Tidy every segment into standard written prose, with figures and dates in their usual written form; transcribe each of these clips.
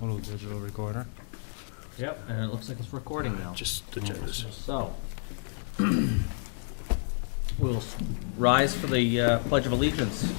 little digital recorder. Yep, and it looks like it's recording now. Just agendas. So, we'll rise for the Pledge of Allegiance.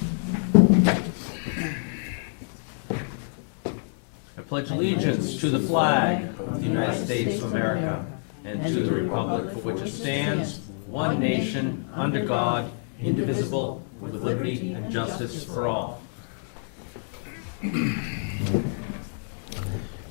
I pledge allegiance to the flag of the United States of America and to the republic for which it stands, one nation, under God, indivisible, with liberty and justice for all.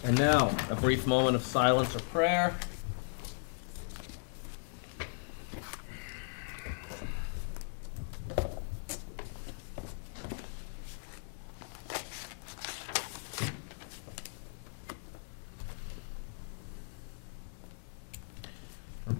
And now, a brief moment of silence or prayer.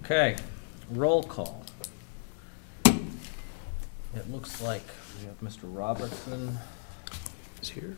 Okay, roll call. It looks like we have Mr. Robertson. Is here.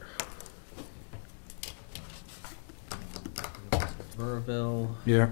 Mr. Verville. Yeah.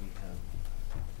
We have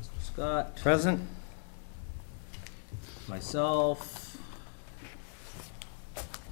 Mr. Scott. Present? Myself.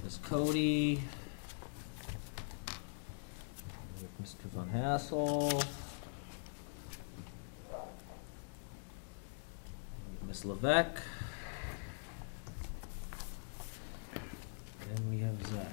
Ms. Cody. We have Mr. Von Hassel. Ms. Levesque. And we have Zach.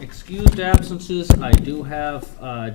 Excused absences, I do have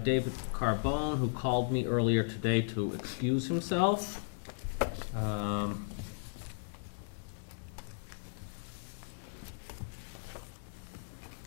David Carbone, who called me earlier today to excuse himself.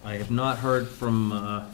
I have not heard from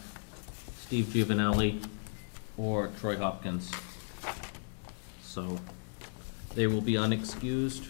Steve Giovanelli or Troy Hopkins, so they will be unexcused.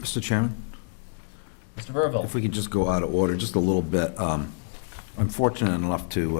Mr. Chairman, Mr. Verville. if we could just go out of order just a little bit. I'm fortunate enough to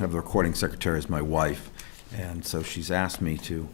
have the recording secretary as my wife, and so she's asked me to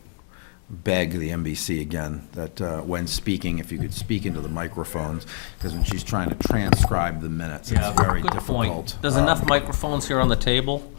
beg the NBC again that when speaking, if you could speak into the microphones, because when she's trying to transcribe the minutes, it's very Good point. difficult. There's enough microphones here on the table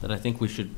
that I think we should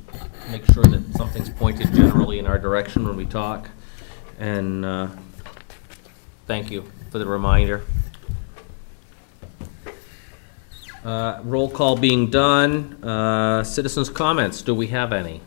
make sure that something's pointed generally in our direction when we talk. And thank you for the reminder. Roll call being done. Citizens' comments, do we have any?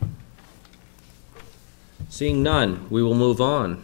Seeing none, we will move on.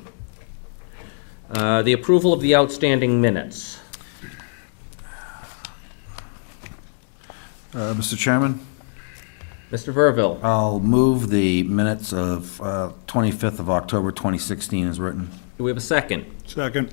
The approval of the outstanding minutes. Mr. Chairman, Mr. Verville, I'll move the minutes of 25th of October 2016 as written. do we have a second? Second.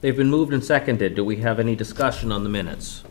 They've been moved and seconded. Do we have any discussion on the minutes?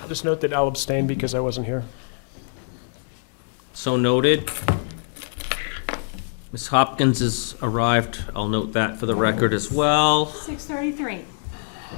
I'll just note that I'll abstain because I wasn't here. So noted. Ms. Hopkins has arrived. I'll note that for the record as well. 6:33.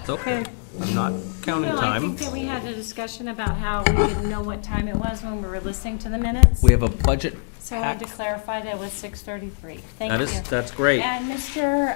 It's okay. I'm not counting No, I time. think that we had a discussion about how we didn't know what time it was when we were listening to the minutes. We have a budget So I had to pack. clarify that it was 6:33. Thank you. That's great. And Mr.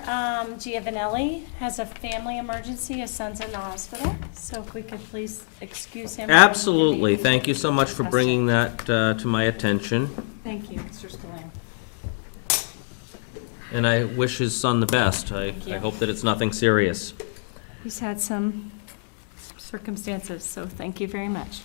Giovanelli has a family emergency. His son's in the hospital. So if we could please excuse him. Absolutely. Thank you so much for bringing that to my attention. Thank you, Mr. Scalan. And I wish his son the best. I you. hope that it's nothing serious. He's had some circumstances, so thank you very much.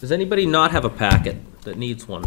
Does anybody not have a packet that needs one?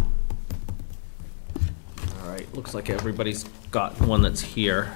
All right, looks like everybody's got one that's here.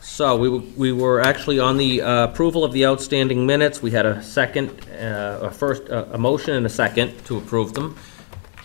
So we were actually on the approval of the outstanding minutes. We had a second, a motion and a second to approve them,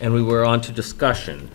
and we were on to discussion.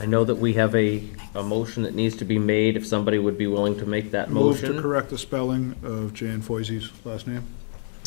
I know that we have a motion that needs to be made, if somebody would be willing to make that Move motion. to correct the spelling of Jan Foisey's last name.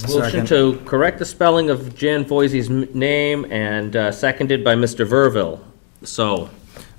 Motion to correct the spelling of Jan Voisey's name and seconded by Mr. Verville. So,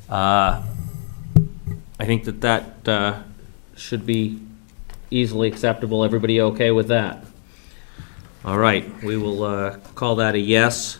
I think that should be easily acceptable. Everybody okay with that? All right, we will call that a yes.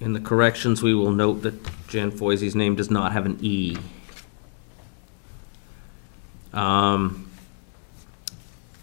In the corrections, we will note that Jan Foisey's name does not have an E.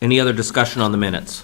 Any other discussion on the minutes?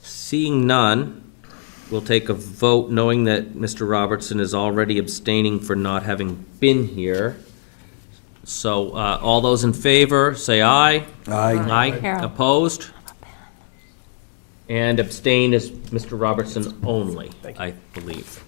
Seeing none, we'll take a vote knowing that Mr. Robertson is already abstaining for not having been here. So, all those in favor, say aye. Aye. Carol. Opposed? And abstain is Mr. Robertson only, Thank you. I believe.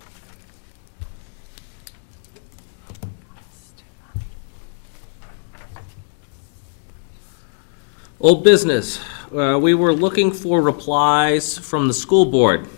Old business. We were looking for replies from the school board,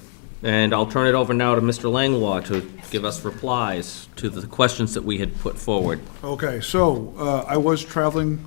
and I'll turn it over now to Mr. Langlois to give us replies to the questions that we had put forward. Okay, so I was traveling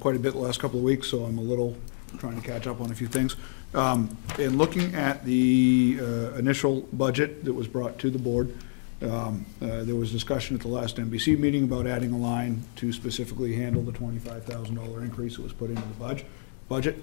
quite a bit the last couple of weeks, so I'm a little trying to catch up on a few things. In looking at the initial budget that was brought to the board, there was discussion at the last NBC meeting about adding a line to specifically handle the $25,000 increase that was put into the budget.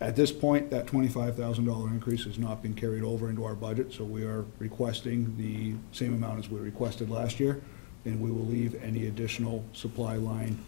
At this point, that $25,000 increase has not been carried over into our budget, so we are requesting the same amount as we requested last year, and we will leave any additional supply line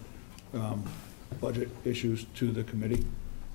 budget issues to the committee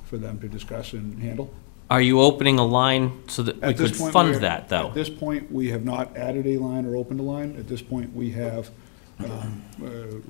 for them to discuss and handle. Are you opening a line so that we At this could point, fund we are- that, though? At this point, we have not added a line or opened a line. At this point, we have,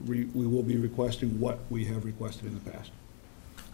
we will be requesting what we have requested in the past.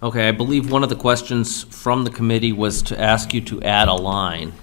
Okay, I believe one of the questions from the committee was to ask you to add a line.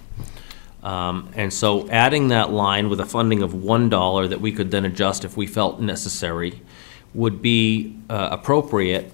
And so adding that line with a funding of $1 that we could then adjust if we felt necessary would be appropriate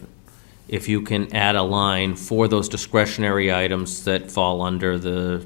if you can add a line for those discretionary items that fall under the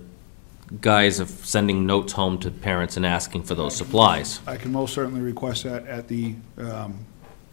guise of sending notes home to parents and asking for those supplies. I can most certainly request that at the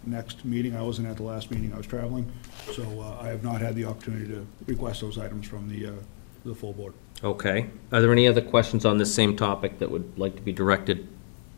next meeting. I wasn't at the last meeting, I was traveling, so I have not had the opportunity to request those items from the full board. Okay. Are there any other questions on this same topic that would like to be directed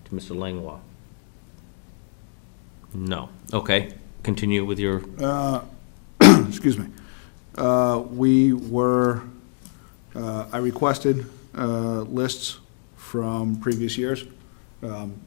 to Mr. Langlois? No. Okay. Continue with your, Excuse me. We were, I requested lists from previous years.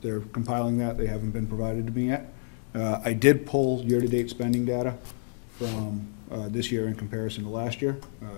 They're compiling that, they haven't been provided to me yet. I did pull year-to-date spending data from this year in comparison to last year.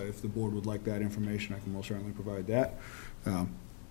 If the board would like that information, I can most certainly provide that.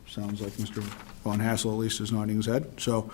Sounds like Mr. Von Hassel at least is nodding his head. So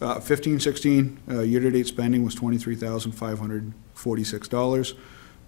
15-16, year-to-date spending was $23,546.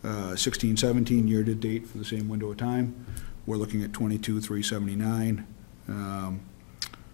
16-17, year-to-date for the same window of time, we're looking at $22,379.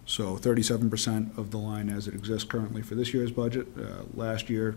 So 37% of the line as it exists currently for this year's budget. Last year,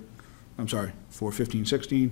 I'm sorry, for 15-16,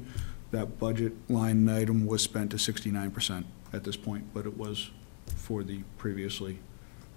that budget line item was spent to 69% at this point, but it was for the previously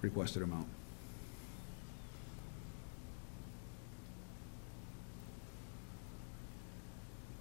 requested amount.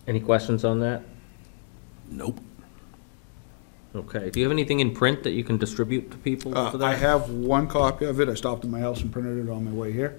any questions on that? Nope. Okay. Do you have anything in print that you can distribute to people for that? I have one copy of it. I stopped at my house and printed it on my way here.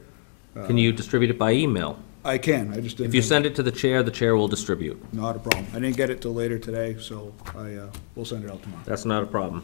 Can you distribute it by email? I can, I just didn't. If you have- send it to the chair will distribute. Not a problem. I didn't get it till later today, so I will send it out tomorrow. That's not a problem.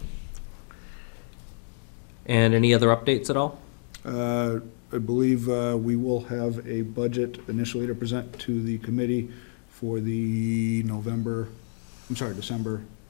And any other updates at all? I believe we will have a budget initially to present to the committee for the December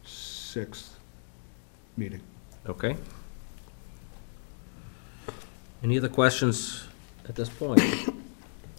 6th meeting. Okay. Any other questions at this point?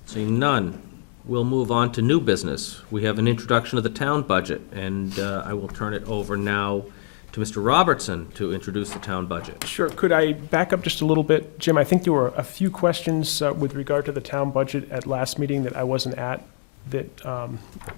Seeing none, we'll move on to new business. We have an introduction of the town budget, and I will turn it over now to Mr. Robertson to introduce the town budget. Sure. Could I back up just a little bit? Jim, I think there were a few questions with regard to the town budget at last meeting that I wasn't at, that,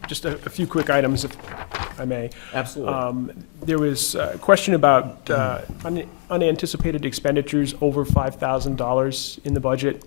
just a few quick items, if I may. Absolutely. There was a question about unanticipated expenditures over $5,000 in the budget.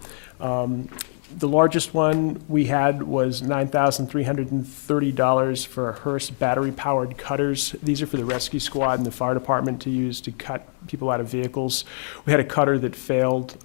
The largest one we had was $9,330 for Hearst battery-powered cutters. These are for the rescue squad and the fire department to use to cut people out of vehicles. We had a cutter that failed.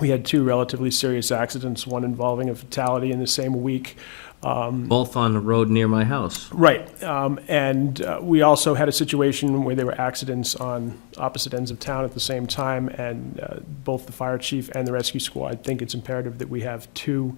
We had two relatively serious accidents, one involving a fatality in the same week. Both on the road near my house. Right, and we also had a situation where there were accidents on opposite ends of town at the same time, and both the fire chief and the rescue squad think it's imperative that we have two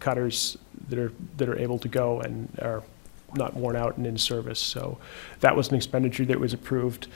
cutters that are able to go and are not worn out and in service. So that was an expenditure that was approved.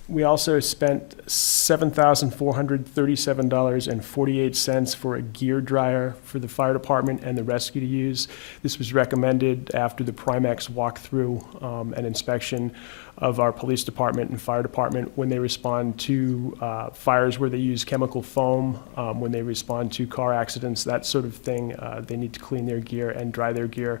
We also spent $7,437.48 for a gear dryer for the fire department and the rescue to use. This was recommended after the Primex walkthrough and inspection of our police department and fire department when they respond to fires where they use chemical foam, when they respond to car accidents, that sort of thing. They need to clean their gear and dry their gear.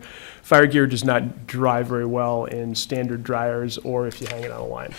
Fire gear does not dry very well in standard dryers or if you hang it on a line.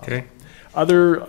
Okay. Other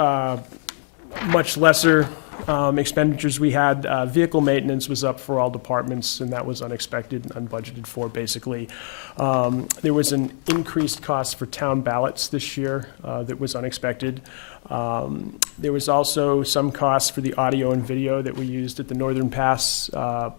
much lesser expenditures we had, vehicle maintenance was up for all departments, and that was unexpected and unbudgeted for, basically. There was an increased cost for town ballots this year that was unexpected. There was also some costs for the audio and video that we used at the Northern Pass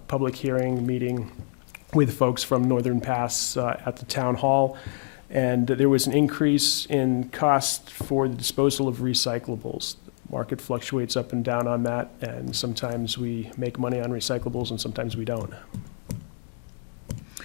public hearing meeting with folks from Northern Pass at the town hall. And there was an increase in cost for the disposal of recyclables. Market fluctuates up and down on that, and sometimes we make money on recyclables and sometimes we don't.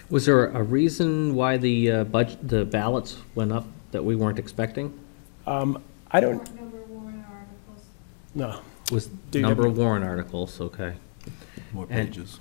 Was there a reason why the the ballots went up that we weren't expecting? I don't, no. Was Do you number have- of warrant articles, okay. More And- pages.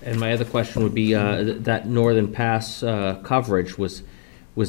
And my other question would be, that Northern Pass coverage, was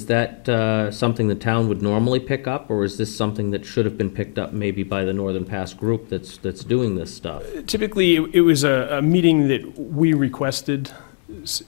that something the town would normally pick up, or is this something that should have been picked up maybe by the Northern Pass group that's doing this stuff? Typically, it was a meeting that we requested,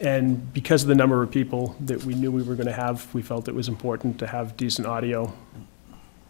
and because of the number of people that we knew we were going to have, we felt it was important to have decent audio,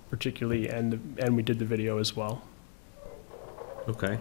particularly, and we did the video as well. Okay.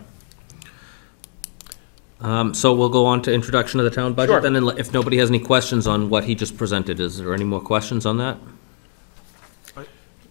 So we'll go on to introduction of the town budget Sure. then, and if nobody has any questions on what he just presented, is there any more questions on that?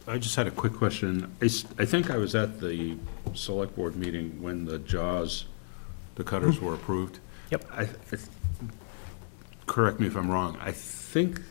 I just had a quick question. I think I was at the select board meeting when the JAWS, the cutters were approved. Yep. Correct me if I'm wrong, I think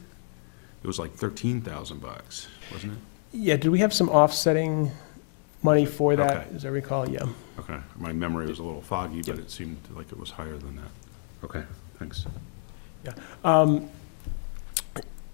it was like $13,000, wasn't it? Yeah, did we have some offsetting money for that, Okay. as I recall? Yeah. Okay, my memory was a little foggy, but it seemed like it was higher than that. Okay, thanks.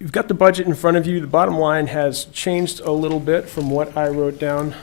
You've got the budget in front of you. The bottom line has changed a little bit from what I wrote down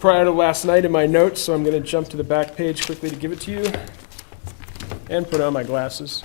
prior to last night in my notes, so I'm going to jump to the back page quickly to give it to you and put on my glasses.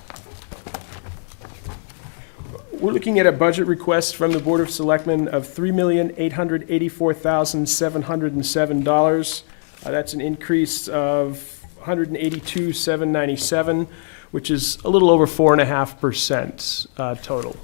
We're looking at a budget request from the Board of Selectmen of $3,884,707. That's an increase of $182,797, which is a little over 4.5% total.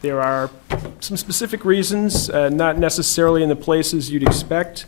There are some specific reasons, not necessarily in the places you'd expect.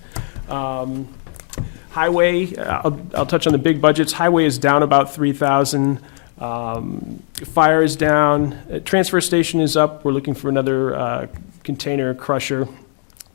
Highway, I'll touch on the big budgets. Highway is down about 3,000. Fire is down. Transfer station is up. We're looking for another container crusher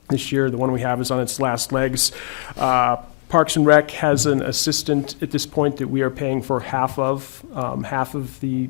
this year. The one we have is on its last legs. Parks and Rec has an assistant at this point that we are paying for half of. Half of the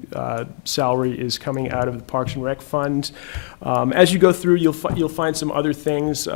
salary is coming out of the Parks and Rec fund. As you go through, you'll find some other things.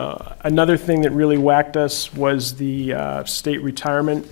Another thing that really whacked us was the state retirement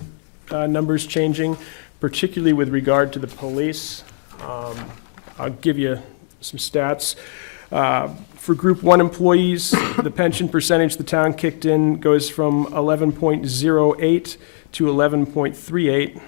numbers changing, particularly with regard to the police. I'll give you some stats. For Group 1 employees, the pension percentage the town kicked in goes from 11.08 to 11.38.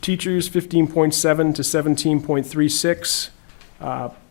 Teachers, 15.7 to 17.36.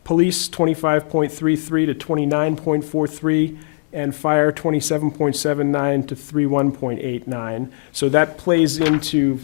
Police, 25.33 to 29.43. And fire, 27.79 to 31.89. So that plays into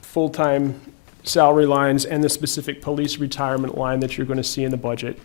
full-time salary lines and the specific police retirement line that you're going to see in the budget.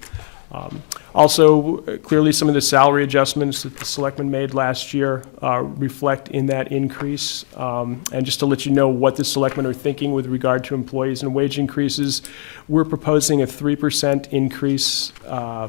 Also, clearly, some of the salary adjustments that the selectmen made last year reflect in that increase. And just to let you know what the selectmen are thinking with regard to employees and wage increases, we're proposing a 3% increase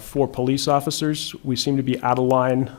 for police officers. We seem to be out of line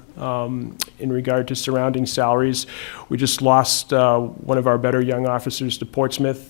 in regard to surrounding salaries. We just lost one of our better young officers to Portsmouth.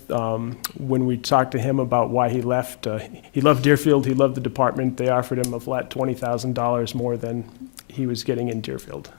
When we talked to him about why he left, he loved Deerfield, he loved the department. They offered him a flat $20,000 more than he was getting in Deerfield.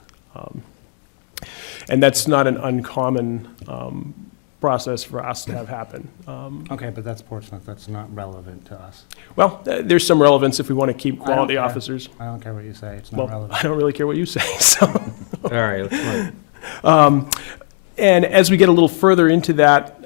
And that's not an uncommon process for us to have happen. Okay, but that's Portsmouth, that's not relevant to us. Well, there's some relevance if we want to keep I don't quality care. officers. I don't care what you say, it's not Well, relevant. I don't really care what you say, so. All right, come on. And as we get a little further into that,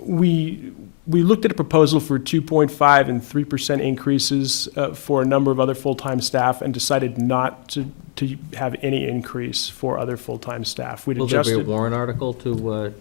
we looked at a proposal for 2.5 and 3% increases for a number of other full-time staff and decided not to have any increase for other full-time staff. We'd Will there be a adjusted, warrant article to,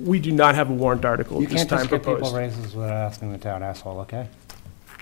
we do not have a warrant article You at this can't time just give people proposed. raises without asking the town asshole, okay?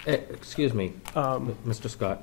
excuse me, Mr. Scott,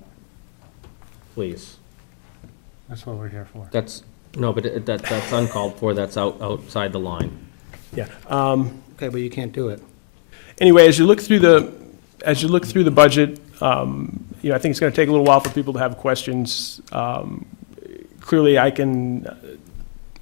please. That's what we're here for. That's, no, but that's uncalled for, that's outside the line. Yeah. Okay, but you can't do it. Anyway, as you look through the budget, I think it's going to take a little while for people to have questions. Clearly, I can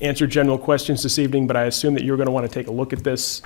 answer general questions this evening, but I assume that you're going to want to take a look at this,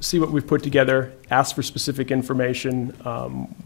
see what we've put together, ask for specific information,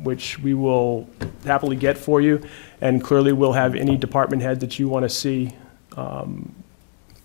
which we will happily get for you, and clearly we'll have any department head that you want to see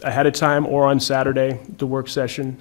ahead of time or on Saturday, the work session.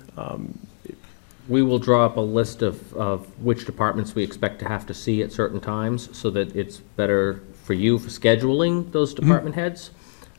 We will draw up a list of which departments we expect to have to see at certain times, so that it's better for you for scheduling those department heads.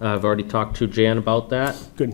I've already talked to Jan about that. Good.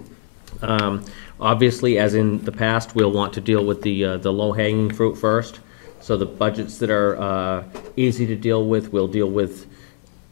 Obviously, as in the past, we'll want to deal with the low-hanging fruit first. So the budgets that are easy to deal with, we'll deal with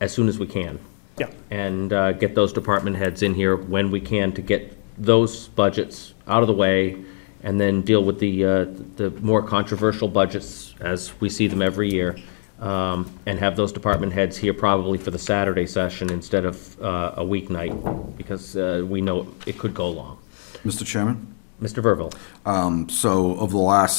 as soon as we can. Yeah. And get those department heads in here when we can to get those budgets out of the way, and then deal with the more controversial budgets as we see them every year, and have those department heads here probably for the Saturday session instead of a weeknight, because we know it could go long. Mr. Chairman? Mr. Verville? So over the last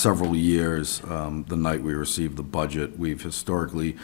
several years, the night we received the budget, we've historically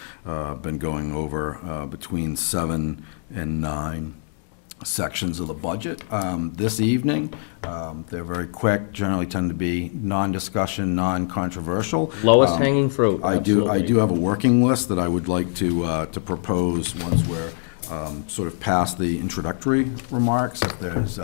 been going over between 7 and 9 sections of the budget. This evening, they're very quick, generally tend to be non-discussion, non-controversial. Lowest hanging fruit. I do absolutely. have a working list that I would like to propose once we're sort of past the introductory remarks, if there's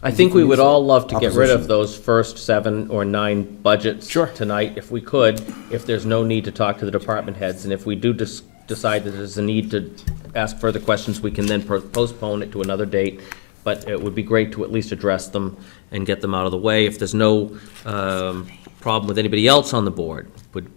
I think we would all love to get rid of Opposition. those first 7 or 9 budgets Sure. tonight, if we could, if there's no need to talk to the department heads. And if we do decide that there's a need to ask further questions, we can then postpone it to another date. But it would be great to at least address them and get them out of the way. If there's no problem with anybody else on the board, would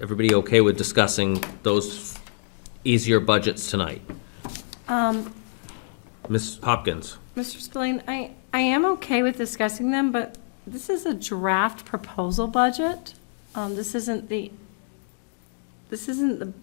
everybody okay with discussing those easier budgets tonight? Ms. Hopkins? Mr. Spillane, I am okay with discussing them, but this is a draft proposal budget. This isn't the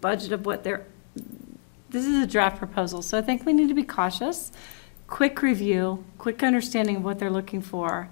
budget of what this is a draft proposal, so I think we need to be cautious. Quick review, quick understanding of what they're looking for,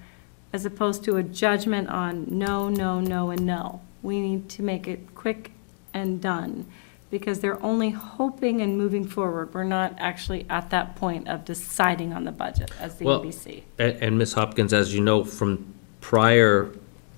as opposed to a judgment on no, no, no, and no. We need to make it quick and done, because they're only hoping and moving forward. We're not actually at that point of deciding on the budget as the Well, ABC. And Ms. Hopkins, as you know from prior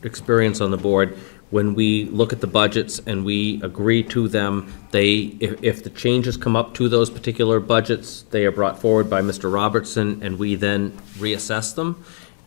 experience on the board, when we look at the budgets and we agree to them, if the changes come up to those particular budgets, they are brought forward by Mr. Robertson, and we then reassess them.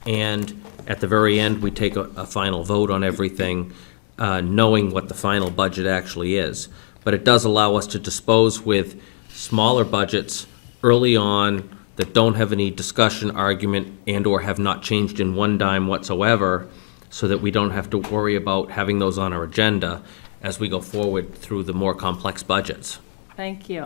And at the very end, we take a final vote on everything, knowing what the final budget actually is. But it does allow us to dispose with smaller budgets early on that don't have any discussion, argument, and/or have not changed in one dime whatsoever, so that we don't have to worry about having those on our agenda as we go forward through the more complex budgets. Thank you.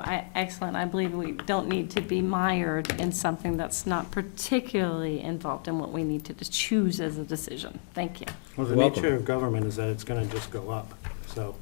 Excellent. I believe we don't need to be mired in something that's not particularly involved in what we need to choose as a decision. Thank you. Well, the Welcome. nature of government is that it's gonna just go up, so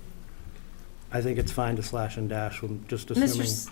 I think it's fine to slash and dash, with just assuming Mr.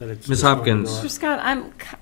that it's. Ms. just going to Hopkins. go up. Mr. Scott,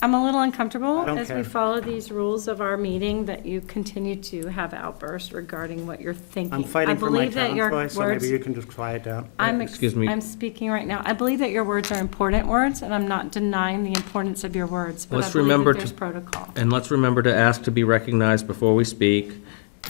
I'm a little uncomfortable I don't as we care. follow these rules of our meeting that you continue to have outbursts regarding what you're thinking. I'm fighting for my I believe that town's your voice, so words. maybe you can just quiet down. Excuse me. I'm speaking right now. I believe that your words are important words, and I'm not denying the importance of your words, but I Let's believe remember that there's to- protocol. And let's remember to ask to be recognized before we speak,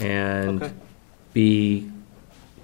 and Okay. be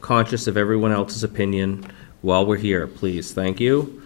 conscious of everyone else's opinion while we're here, please. Thank you.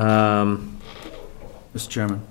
Mr. Chairman?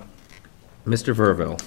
Mr. Verville.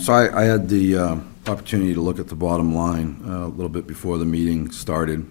So I had the opportunity to look at the bottom line a little bit before the meeting started,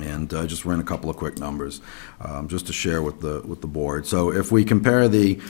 and I just ran a couple of quick numbers, just to share with the board. So if we compare the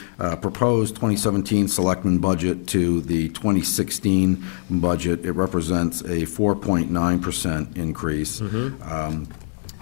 proposed 2017 selectmen budget to the 2016 budget, it represents a 4.9% increase.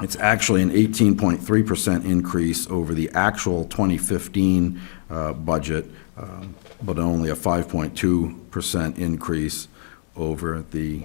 It's actually an 18.3% increase over the actual 2015 budget, but only a 5.2% increase over the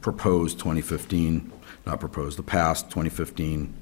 proposed 2015, not proposed, the past 2015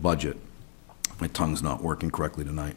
budget. My tongue's not working correctly tonight.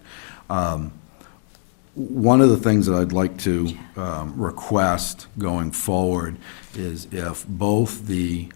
One of the things that I'd like to request going forward is if both the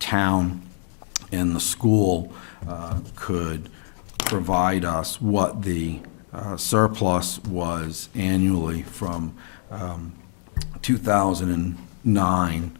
town and the school could provide us what the surplus was annually from 2009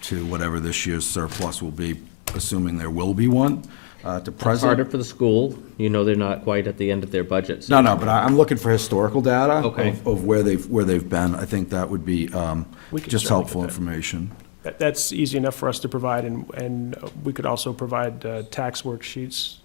to whatever this year's surplus will be, assuming there will be one, to It's present. harder for the school. You know they're not quite at the end of their budgets. No, but I'm looking for historical data Okay. of where they've been. I think that would be We can just certainly helpful get that. information. That's easy enough for us to provide, and we could also provide tax worksheets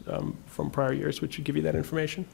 from prior years, which would give you that information.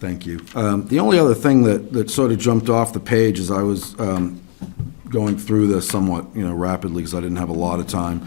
Thank you. The only other thing that sort of jumped off the page as I was going through this somewhat, rapidly, because I didn't have a lot of time,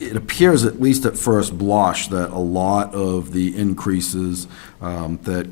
it appears, at least at first blush, that a lot of the increases that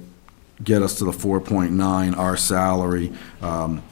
get us to the 4.9 are salary,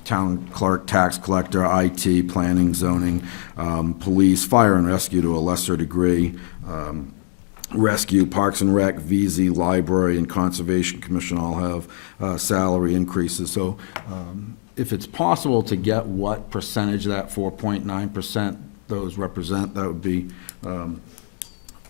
town clerk, tax collector, IT, planning, zoning, police, fire and rescue to a lesser degree, rescue, Parks and Rec, VZ, Library, and Conservation Commission all have salary increases. So if it's possible to get what percentage of that 4.9% those represent, that would be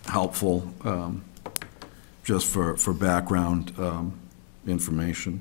helpful, just for background information.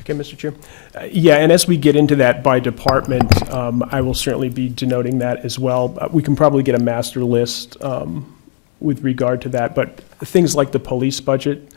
Okay, Mr. Chair. Yeah, and as we get into that by department, I will certainly be denoting that as well. We can probably get a master list with regard to that, but things like the police budget,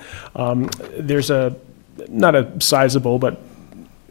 there's not a sizable, but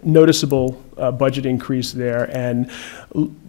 noticeable budget increase there, and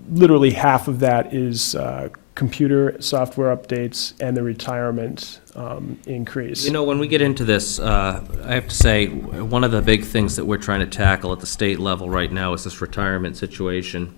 literally half of that is computer software updates and the retirement increase. When we get into this, I have to say, one of the big things that we're trying to tackle at the state level right now is this retirement situation.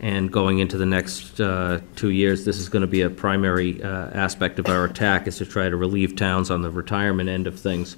And going into the next 2 years, this is going to be a primary aspect of our attack, is to try to relieve towns on the retirement end of things.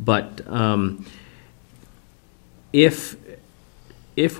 But if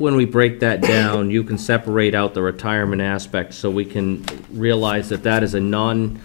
when we break that down, you can separate out the retirement aspect, so we can realize that that is a non-town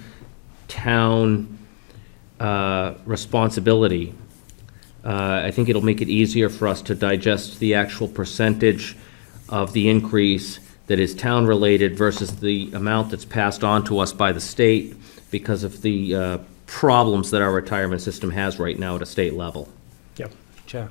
responsibility, I think it'll make it easier for us to digest the actual percentage of the increase that is town-related versus the amount that's passed on to us by the state because of the problems that our retirement system has right now at a state level. Yep. Chair.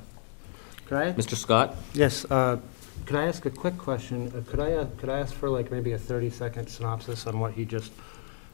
Could I, Mr. Scott? yes, could I ask a quick question? Could I ask for like maybe a 30-second synopsis on what he just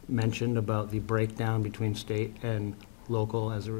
mentioned about the breakdown between state and local as it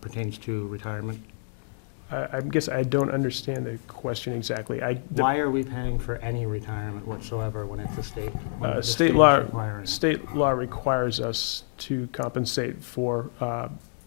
pertains to retirement? I guess I don't understand the question exactly. Why are we paying for any retirement whatsoever when it's the state? when the State is law, requiring it? state law requires us to compensate for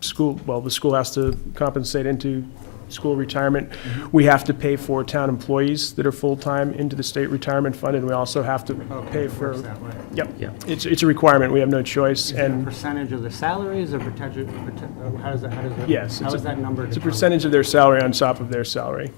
school, well, the school has to compensate into school retirement. We have to pay for town employees that are full-time into the state retirement fund, and we also have to Okay, pay it for, works that way. yep. Yeah. It's a requirement, we have no choice, Is it a and percentage of the salaries or how does that, yes, how is that number it's a determined? percentage of their salary on top of their salary.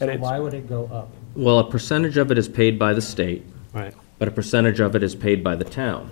And So it's, why would it go up? Well, a percentage of it is paid by the state, Right. but a percentage of it is paid by the town.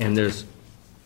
And there's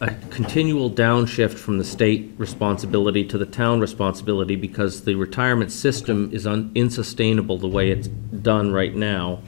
a continual downshift from the state responsibility to the town responsibility because the retirement system is unsustainable the way it's done right now.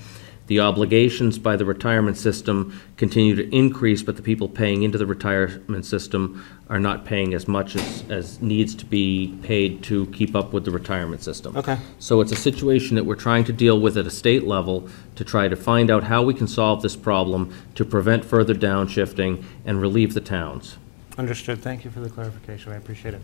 the obligations by the retirement system continue to increase, but the people paying into the retirement system are not paying as much as needs to be paid to keep up with the retirement system. Okay. So it's a situation that we're trying to deal with at a state level to try to find out how we can solve this problem to prevent further downshifting and relieve the towns. Understood. Thank you for the clarification. I appreciate it.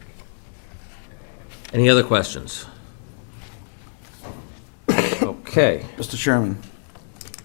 Any other questions? Okay, Mr. Chairman,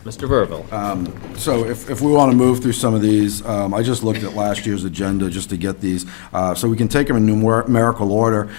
Mr. Verville. so if we want to move through some of these, I just looked at last year's agenda just to get these, so we can take them in numerical order.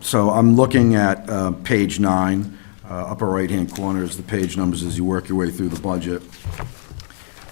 So I'm looking at page 9, upper right-hand corner is the page numbers as you work your way through the budget.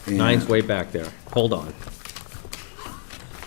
And- Nine's way back there. Hold on.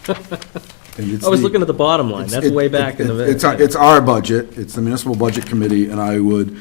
and it's I was the- looking at the bottom line. That's way back in the. It's our budget, it's the municipal budget committee, and I would,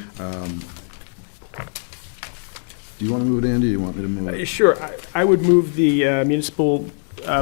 do you want to move it, Andy, or you want me to move it? Sure, I would move the municipal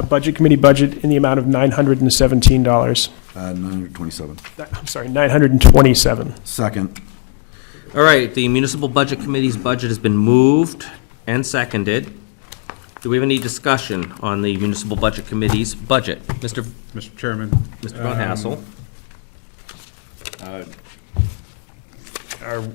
budget committee budget in the amount of $917. 927. I'm sorry, $927. Second. All right, the Municipal Budget Committee's budget has been moved and seconded. Do we have any discussion on the Municipal Budget Committee's budget? Mr. Mr. Chairman? Von Hassel?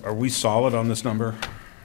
Are we solid on this number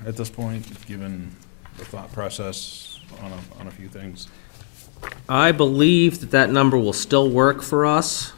at this point, given the thought process on a few things? I believe that that number will still work for us.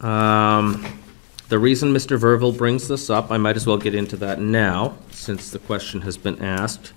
The reason Mr. Verville brings this up, I might as well get into that now, since the question has been asked.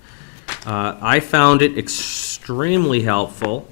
I found it extremely helpful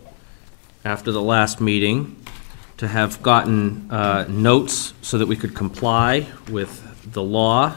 after the last meeting to have gotten notes so that we could comply with the law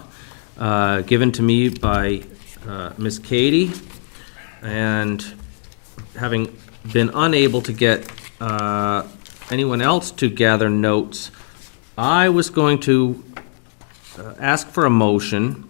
given to me by Ms. Katie, and having been unable to get anyone else to gather notes, I was going to ask for a motion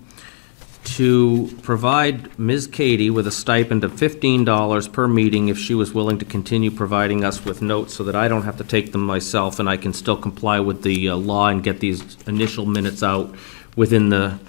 to provide Ms. Katie with a stipend of $15 per meeting if she was willing to continue providing us with notes so that I don't have to take them myself and I can still comply with the law and get these initial minutes out within the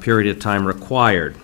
period of time required.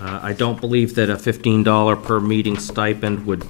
I don't believe that a $15 per meeting stipend would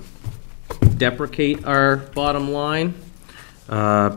deprecate our bottom line,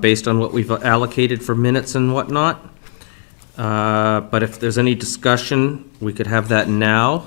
based on what we've allocated for minutes and whatnot. But if there's any discussion, we could have that now.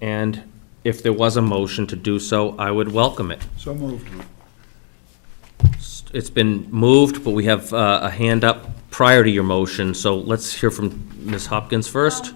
And if there was a motion to do so, I would welcome it. So moved. It's been moved, but we have a hand up prior to your motion, so let's hear from Ms. Hopkins first.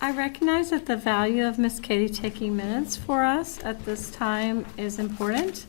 I recognize that the value of Miss Katie taking minutes for us at this time is important,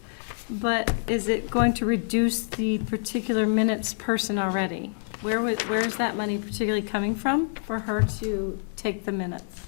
but is it going to reduce the particular minutes person already? Where is that money particularly coming from for her to take the minutes?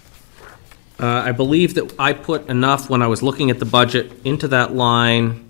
I believe that I put enough, when I was looking at the budget, into that line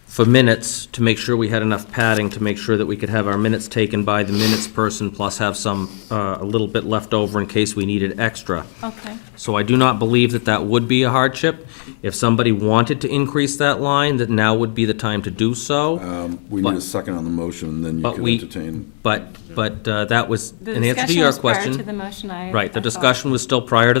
for minutes to make sure we had enough padding to make sure that we could have our minutes taken by the minutes person plus have some, a little bit left over in case we needed extra. Okay. So I do not believe that that would be a hardship. If somebody wanted to increase that line, that now would be the time to do so. We need a second on the motion, and then you But can we- entertain. But that was The an answer to discussion your was prior question. to the motion, Right, the I thought. discussion was still prior to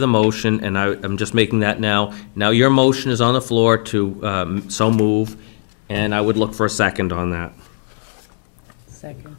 the motion, and I'm just making that now. Now your motion is on the floor to so move, and I would look for a second on that. Second.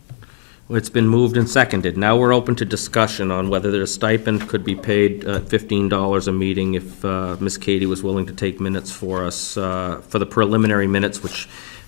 It's been moved and seconded. Now we're open to discussion on whether the stipend could be paid $15 a meeting if Ms. Katie was willing to take minutes for us, for the preliminary minutes, which,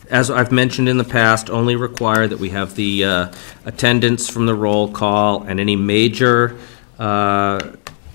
as I've mentioned in the past, only require that we have the attendance from the roll call and any major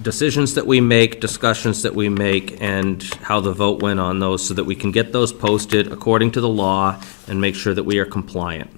decisions that we make, discussions that we make, and how the vote went on those, so that we can get those posted according to the law and make sure that we are compliant.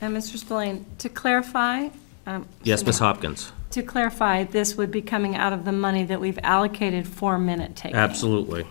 And Mr. Spillane, to clarify. Yes, Ms. Hopkins? To clarify, this would be coming out of the money that we've allocated for minute taking. Absolutely.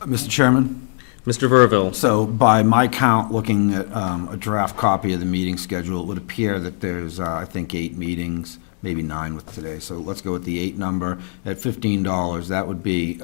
Mr. Chairman? Mr. Verville? So by my count, looking at a draft copy of the meeting schedule, it would appear that there's, I think, 8 meetings, maybe 9 with today. So let's go with the 8 number. At $15, that would be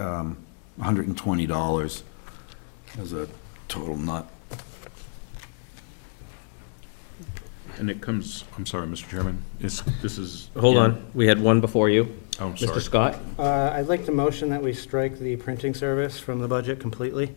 $120 as a total nut. And it comes, I'm sorry, Mr. Chairman, this is. Hold on, we had one before you. Oh, sorry. Mr. Scott? I'd like to motion that we strike the printing service from the budget completely.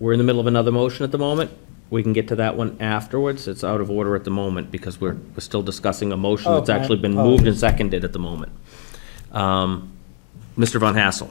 We're in the middle of another motion at the moment. We can get to that one afterwards. It's out of order at the moment because we're still discussing a motion that's Okay. actually been moved and seconded at the moment. Mr. Von Hassel?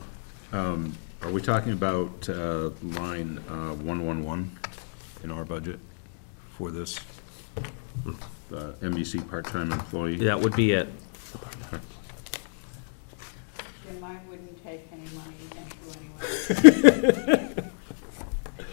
Are we talking about line 111 in our budget for this NBC part-time employee? That would be it. Jim, I wouldn't take any money against you anyway.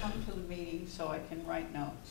Come to the meeting so I can write notes.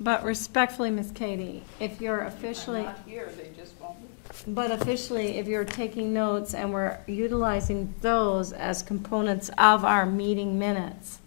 But respectfully, Ms. Katie, if you're officially, I'm not here, they just won't. but officially, if you're taking notes and we're utilizing those as components of our meeting minutes,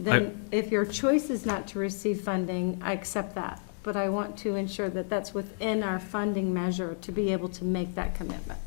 then if your choice is not to receive funding, I accept that. But I want to ensure that that's within our funding measure to be able to make that commitment.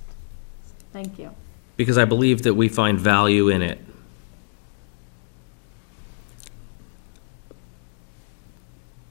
Thank you. Because I believe that we find value in it.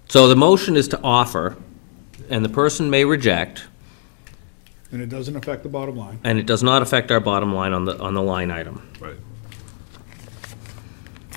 So the motion is to offer, and the person may reject, And it doesn't affect the bottom line. and it does not affect our bottom line on the line item. Right.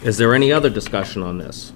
Is there any other discussion on this?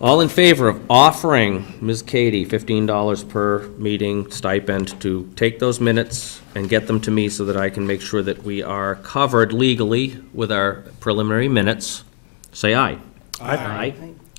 All in favor of offering Ms. Katie $15 per meeting stipend to take those minutes and get them to me so that I can make sure that we are covered legally with our preliminary minutes, say aye. Aye.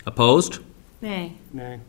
Opposed? Nay. Nay.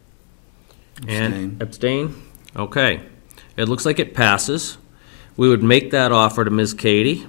And abstain? Okay. It looks like it passes. We would make that offer to Ms. Katie.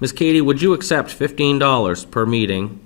Ms. Katie, would you accept $15 per meeting?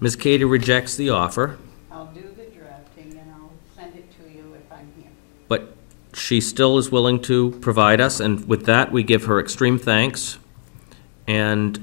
Ms. Katie rejects the offer, I'll do the drafting and I'll send it to you if I'm here. but she still is willing to provide us, and with that, we give her extreme thanks. And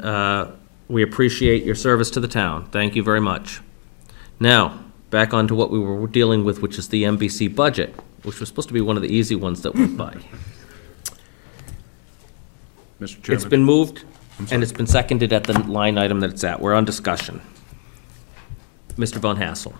we appreciate your service to the town. Thank you very much. Now, back on to what we were dealing with, which is the MBC budget, which was supposed to be one of the easy ones that went by. Mr. It's Chairman? been moved, and it's been seconded at the line item that it's at. We're on discussion. Mr. Von Hassel.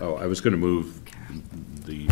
Oh, I was going to move the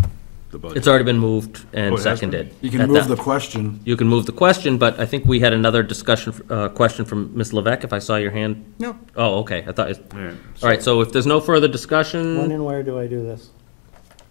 budget. It's already been moved Oh, and it has been? seconded. You can At move that- the question. You can move the question, but I think we had another discussion, question from Ms. Levesque, if I saw your hand. No. Oh, okay, I thought, All right, all right, so if there's no further When discussion, and where do I do this?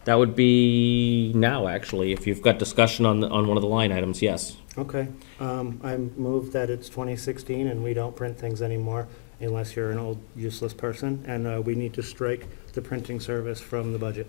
that would be now, actually, if you've got discussion on, on one of the line items, yes. Okay. I move that it's 2016 and we don't print things anymore unless you're an old useless person, and we need to strike the printing service from the budget.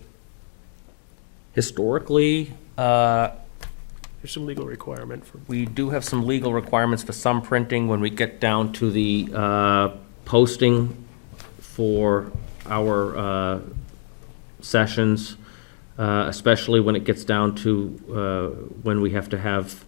Historically, There's some legal requirement for, we do have some legal requirements for some printing when we get down to the posting for our sessions, especially when it gets down to when we have to have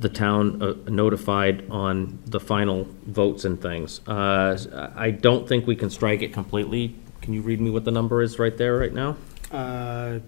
the town notified on the final votes and things. I don't think we can strike it completely. Can you read me what the number is right there, right now? $25?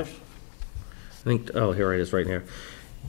I think, oh, here it is, right here.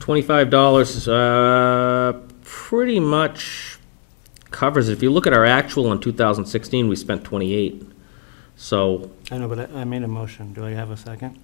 $25, pretty much covers it. If you look at our actual in 2016, we spent 28. So, I know, but I made a motion. Do I have a second?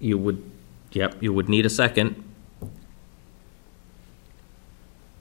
you would, yep, you would need a second.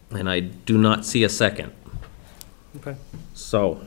And I do not see a second. Okay. So,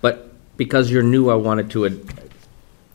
but because you're new, I wanted to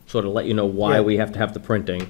sort of let you know why Yeah. we have to have the printing.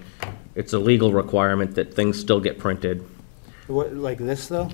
It's a legal requirement that things still get printed. What, like this, though?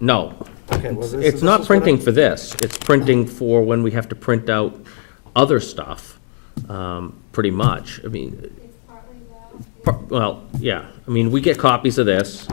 No, Okay, well, this it's is not what I- printing for this. It's printing for when we have to print out other stuff, pretty much. I mean, well, yeah, I mean, we get copies of this,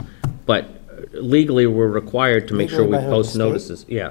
but legally, we're required to make sure we Legally by the post state? notices. Yeah.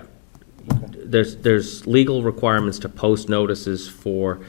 There's legal requirements to post notices for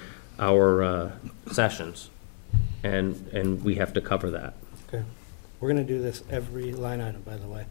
our sessions, and we have to cover that. Okay. We're gonna do this every line item, by the way.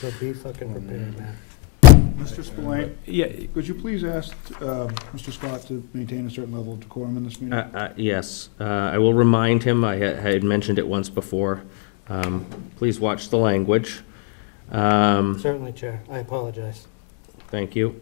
So be fucking prepared, man. Mr. Spillane, Yeah, could you please ask Mr. Scott to maintain a certain level of decorum in this meeting? Yes, I will remind him, I had mentioned it once before. Please watch the language. Certainly, Chair. I apologize. Thank you.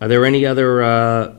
Are there any other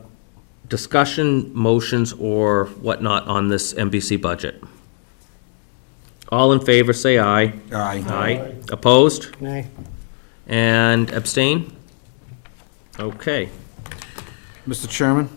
discussion, motions, or whatnot on this MVC budget? All in favor, say aye. Aye. Aye. Opposed? Nay. And abstain? Okay. Mr. Chairman?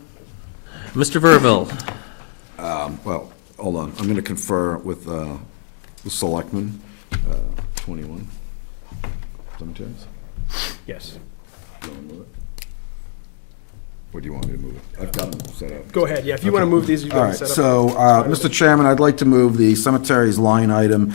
Mr. Verville, Well, hold on, I'm gonna confer with the selectmen, 21 cemeteries. yes. You wanna move it? Or do you want me to move it? I've got them set up. Go ahead, yeah, if you want to move these, you've All got right, them set up. so, Mr. Chairman, I'd like to move the cemeteries line item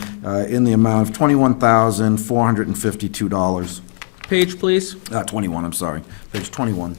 in the amount of $21,452. page, please. 21, I'm sorry, page 21.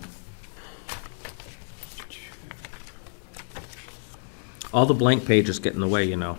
All the blank pages get in the way, you know.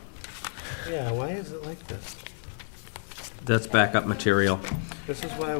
Yeah, why is it like this? That's backup material. This is why,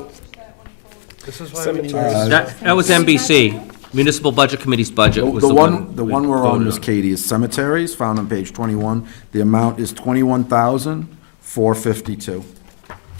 Cemeteries. That was MBC, Municipal Budget Committee's budget was The the one, one. we're on, voted Ms. on. Katie, is cemeteries, found on page 21. The amount is $21,452.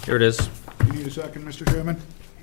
Here it is. You need a second, Mr. Chairman? I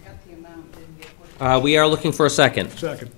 got the amount, didn't get what We are looking for a second. Second.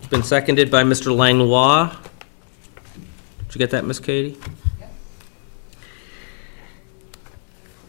It's been seconded by Mr. Langlois. Did you get that, Miss Katie?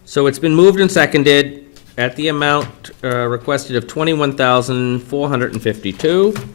So it's been moved and seconded at the amount requested of $21,452.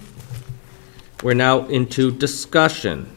We're now into discussion.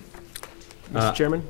Mr. Chairman?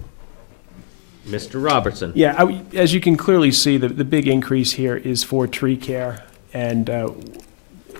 Mr. Robertson. Yeah, as you can clearly see, the big increase here is for tree care, and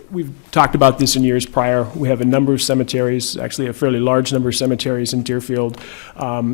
we've talked about this in years prior. We have a number of cemeteries, actually a fairly large number of cemeteries in Deerfield.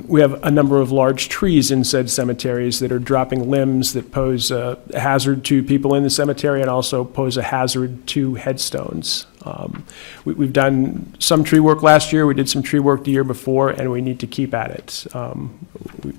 We have a number of large trees in said cemeteries that are dropping limbs that pose a hazard to people in the cemetery and also pose a hazard to headstones. We've done some tree work last year, we did some tree work the year before, and we need to keep at it.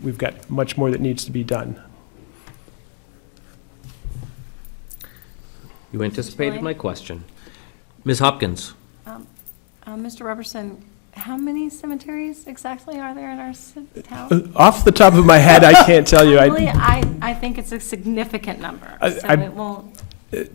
We've got much more that needs to be done. You anticipated my question. Ms. Hopkins. Mr. Robertson, how many cemeteries exactly are there in our town? Off the top of my head, I can't tell you. Probably, I think it's a significant number, so it won't,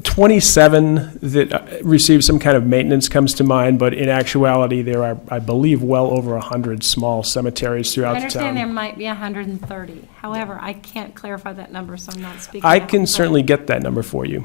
27 that receive some kind of maintenance comes to mind, but in actuality, there are, I believe, well over 100 small cemeteries I throughout the understand there town. might be 130. However, I can't clarify that number, so I'm not speaking. I out can loud. certainly get that number for you.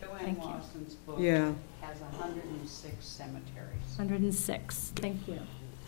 Joanne Thank you. Watson's book Yeah. has 106 cemeteries. 106, thank you.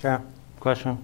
Chair, question.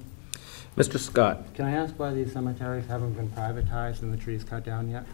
Mr. Scott. Can I ask why these cemeteries haven't been privatized and the trees cut down yet?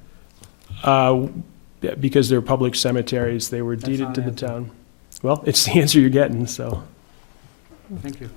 Yeah, because they're public cemeteries, they were That's deeded not to an the answer. town. Well, it's the answer you're getting, so. Thank you.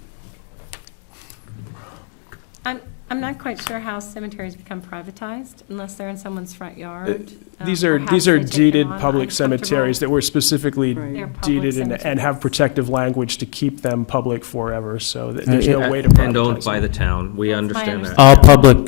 I'm not quite sure how cemeteries become privatized unless they're in someone's front yard. These Perhaps are they take deeded them on public uncomfortable- cemeteries that were specifically Right. They're public deeded and have cemeteries. protective language to keep them public forever, so there's no way to privatize And owned by them. the town. We That's my understand that. All public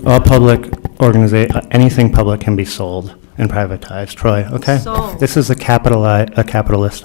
anything public can be sold and privatized, Troy, okay? Sold. This is a capitalist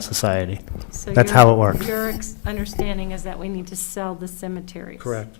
society. So That's your- how it works. Your understanding is that we need to sell the cemeteries? Correct.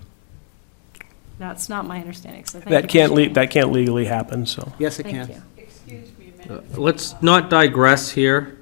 That's not my understanding, so thank you. That for can't sharing. that can't legally happen, so. Yes, it Thank can. you. Excuse me a minute, Let's not digress here.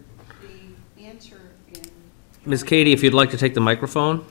the answer in. Ms. Katie, if you'd like to take the microphone.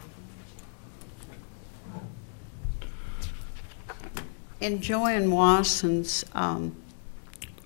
In Joanne Watson's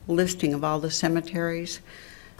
listing of all the cemeteries,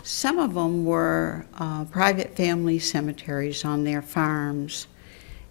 some of them were private family cemeteries on their farms,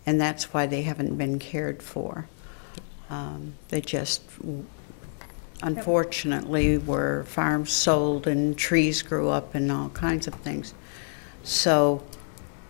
and that's why they haven't been cared for. They just, unfortunately, were farms sold and trees grew up and all kinds of things. So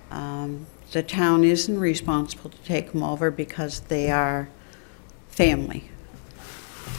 the town isn't responsible to take them over because they are family.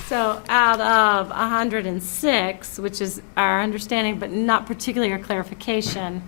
So out of 106, which is our understanding, but not particularly our clarification,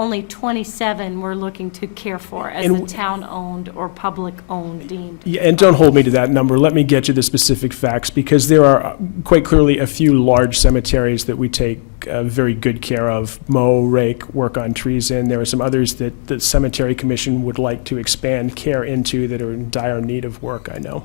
only 27 we're looking to care for as And the town-owned or public-owned deemed. Yeah, and don't hold me to that number. Let me get you the specific facts, because there are quite clearly a few large cemeteries that we take very good care of, mow, rake, work on trees in. There are some others that the Cemetery Commission would like to expand care into that are in dire need of work, I know.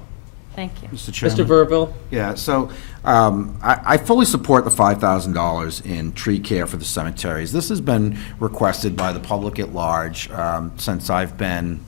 Thank you. Mr. Mr. Chairman? Verville? Yeah, so I fully support the $5,000 in tree care for the cemeteries. This has been requested by the public at large since I've been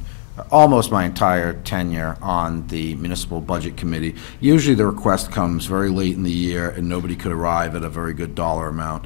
almost my entire tenure on the Municipal Budget Committee. Usually the request comes very late in the year and nobody could arrive at a very good dollar amount.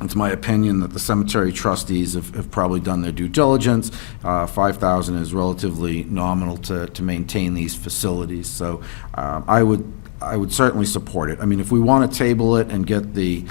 It's my opinion that the cemetery trustees have probably done their due diligence. 5,000 is relatively nominal to maintain these facilities, so I would certainly support it. I mean, if we want to table it and get the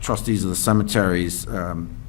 trustees of the cemeteries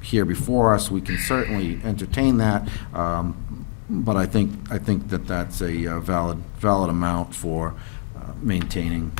here before us, we can certainly entertain that. But I think that that's a valid amount for maintaining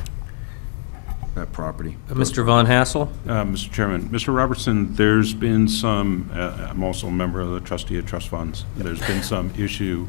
that property. Mr. Von Hassel? Mr. Chairman, Mr. Robertson, there's been some, I'm also a member of the trustee of trust funds. There's been some issue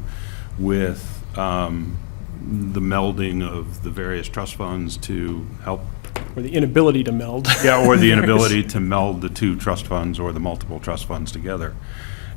with the melding of the various trust funds to help, Or the inability to meld. yeah, or the inability to meld the two trust funds or the multiple trust funds together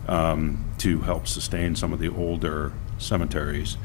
to help sustain some of the older cemeteries.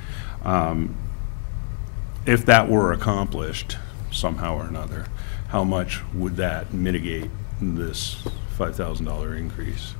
If that were accomplished somehow or another, how much would that mitigate this $5,000 increase?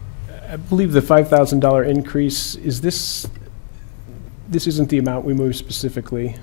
I believe the $5,000 increase, is this isn't the amount we moved specifically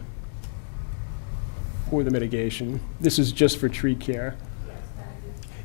for the mitigation. This is just for tree care.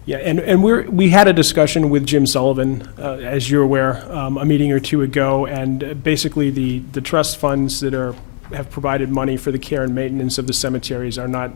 Yeah, and we had a discussion with Jim Sullivan, as you're aware, a meeting or two ago, and basically the trust funds that have provided money for the care and maintenance of the cemeteries are not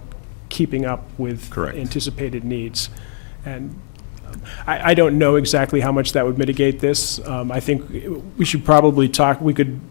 keeping up with Correct. anticipated needs. And I don't know exactly how much that would mitigate this. I think we should probably we could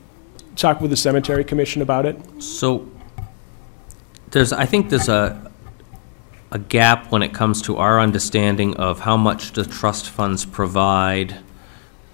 talk with the Cemetery Commission about it. So I think there's a gap when it comes to our understanding of how much the trust funds provide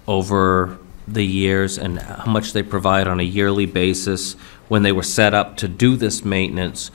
over the years and how much they provide on a yearly basis when they were set up to do this maintenance.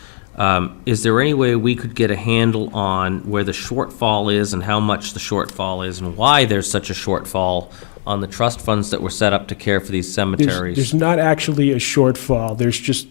Is there any way we could get a handle on where the shortfall is and how much the shortfall is and why there's such a shortfall on the trust funds that were set up to care for these cemeteries? There's not actually a shortfall. There's just,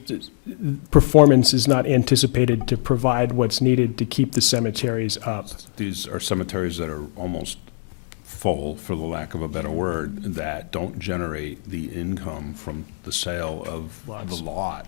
performance is not anticipated to provide what's needed to keep the cemeteries up. These are cemeteries that are almost full, for the lack of a better word, that don't generate the income from the sale of the lot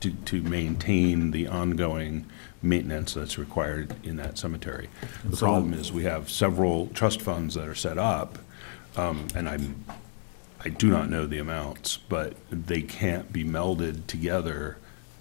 to maintain the ongoing maintenance that's required in that cemetery. The problem is we have several trust funds that are set up, and I do not know the amounts, but they can't be melded together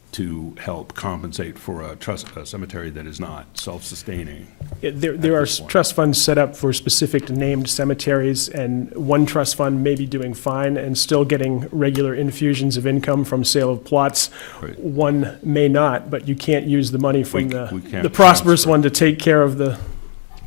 to help compensate for a cemetery that is not self-sustaining. There are trust funds set up for specific named cemeteries, and one trust fund may be doing fine and still getting regular infusions of income from sale of plots. Right. One may not, but you can't use the money from We can't the prosperous transfer. one to take care of the,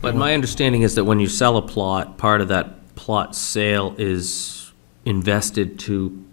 But my understanding is that when you sell a plot, part of that plot sale is invested to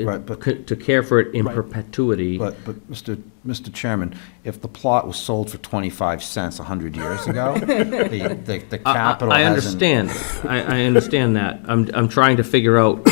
Right, but- to care for it in Right. perpetuity. But, Mr. Chairman, if the plot was sold for 25 cents 100 years ago, the capital I hasn't... understand. I understand that. I'm trying to figure out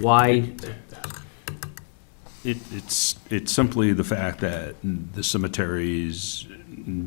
why, It's simply the fact that the cemeteries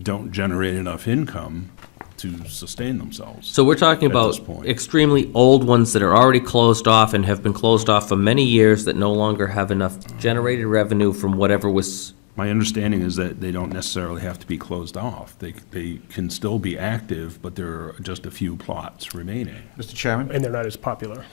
don't generate enough income to sustain themselves. so we're talking At about this point. extremely old ones that are already closed off and have been closed off for many years that no longer have enough generated revenue from whatever was, My understanding is that they don't necessarily have to be closed off. They can still be active, but there are just a few plots remaining. Mr. Chairman? and they're not as popular.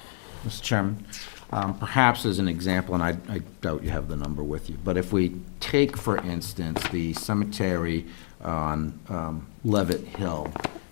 Mr. Chairman, perhaps as an example, and I doubt you have the number with you, but if we take, for instance, the cemetery on Levitt Hill,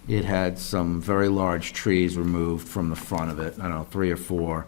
it had some very large trees removed from the front of it, I don't know, 3 or 4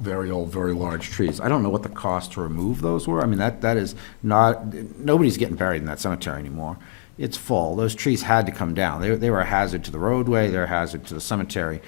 very old, very large trees. I don't know what the cost to remove those were. I mean, that is not, nobody's getting buried in that cemetery anymore. it's full. Those trees had to come down. They were a hazard to the roadway, they're a hazard to the cemetery.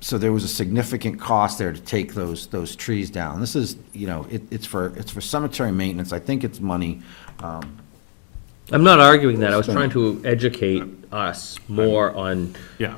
So there was a significant cost there to take those trees down. This is, you know, it's for cemetery maintenance. I think it's money. I'm not arguing that. I was trying to educate us more on Yeah,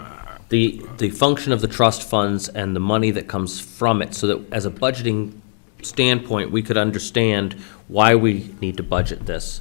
the function of the trust funds and the money that comes from it, so that as a budgeting standpoint, we could understand why we need to budget this.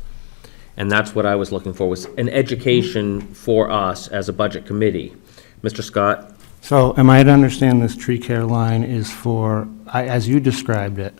And that's what I was looking for, was an education for us as a budget committee. Mr. Scott? So am I to understand this tree care line is for, as you described it,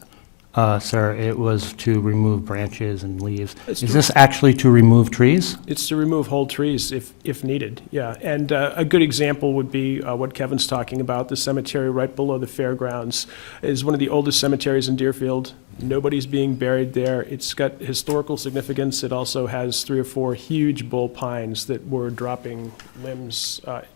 sir, it was to remove branches and leaves. It's Is to- this actually to remove trees? It's to remove whole trees if needed, yeah. And a good example would be what Kevin's talking about. The cemetery right below the fairgrounds is one of the oldest cemeteries in Deerfield. Nobody's being buried there. It's got historical significance. It also has 3 or 4 huge bull pines that were dropping limbs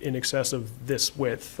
in excess of this width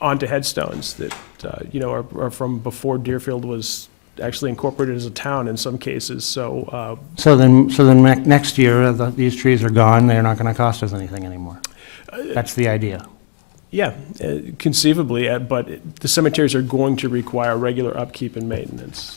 onto headstones that, you know, are from before Deerfield was actually incorporated as a town in some cases. So So then next year, these trees are gone, they're not gonna cost us anything anymore. That's the idea. yeah, conceivably, but the cemeteries are going to require regular upkeep and maintenance.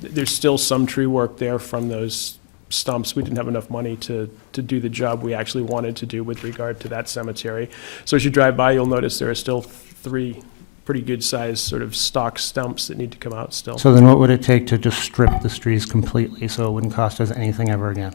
There's still some tree work there from those stumps. We didn't have enough money to do the job we actually wanted to do with regard to that cemetery. So as you drive by, you'll notice there are still 3 pretty good-sized sort of stock stumps that need to come out still. So then what would it take to just strip the trees completely so it wouldn't cost us anything ever again?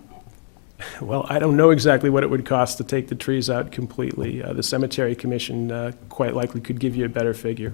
Well, I don't know exactly what it would cost to take the trees out completely. The cemetery commission quite likely could give you a better figure.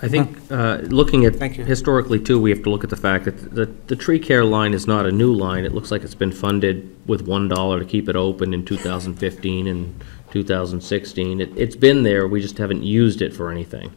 I think, looking at, Thank you. historically too, we have to look at the fact that the tree care line is not a new line. It looks like it's been funded with $1 to keep it open in 2015 and 2016. It's been there, we just haven't used it for anything.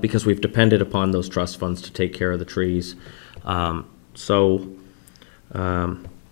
Because we've depended upon those trust funds to take care of the trees.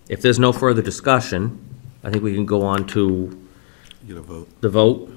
If there's no further discussion, I think we can go on to Get a vote. the vote.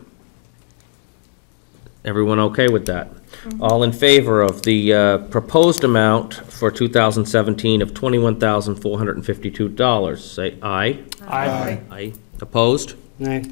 Everyone okay with that? All in favor of the proposed amount for 2017 of $21,452, say aye. Aye. Aye. Opposed? Nay.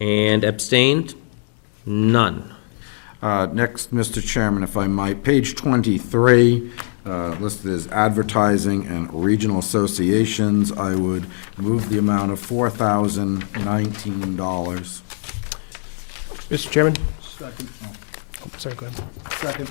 And abstained? None. Next, Mr. Chairman, if I might, page 23, listed as advertising and regional associations. I would move the amount of $4,019. Mr. Chairman? Second. Oh, sorry, go ahead. Second.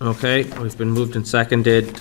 Okay, we've been moved and seconded.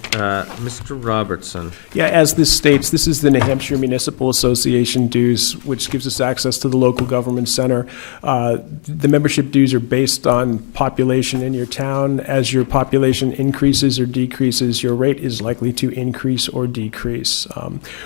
Mr. Robertson. Yeah, as this states, this is the New Hampshire Municipal Association dues, which gives us access to the local government center. The membership dues are based on population in your town. As your population increases or decreases, your rate is likely to increase or decrease.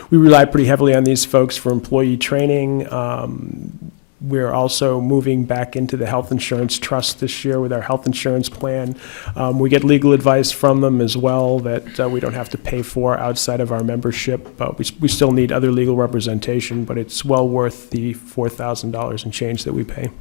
We rely pretty heavily on these folks for employee training. We're also moving back into the health insurance trust this year with our health insurance plan. We get legal advice from them as well that we don't have to pay for outside of our membership. We still need other legal representation, but it's well worth the $4,000 and change that we pay.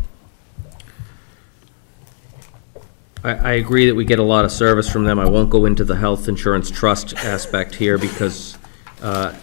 I agree that we get a lot of service from them. I won't go into the health insurance trust aspect here because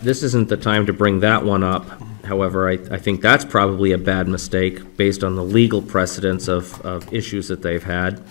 this isn't the time to bring that one up. However, I think that's probably a bad mistake based on the legal precedence of issues that they've had.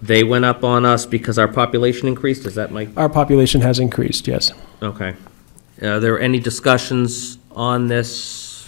They went up on us because our population increased, is that Mike? Our population has increased, yes. Okay. Are there any discussions on this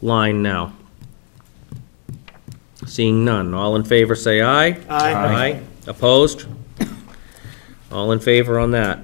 line now? Seeing none. All in favor, say aye. Aye. Aye. Opposed? All in favor on that.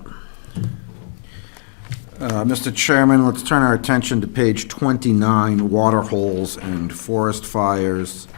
Mr. Chairman, let's turn our attention to page 29, water holes and forest fires.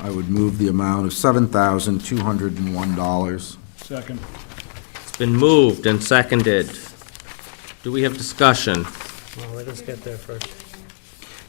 I would move the amount of $7,201. Second. It's been moved and seconded. Do we have discussion? Well, let us get there first.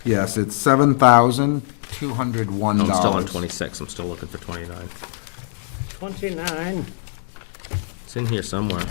Yes, it's $7,201. No, I'm still on 26. I'm still looking for 29. 29. It's in here somewhere.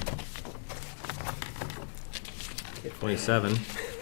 27.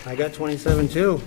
I got 27 too.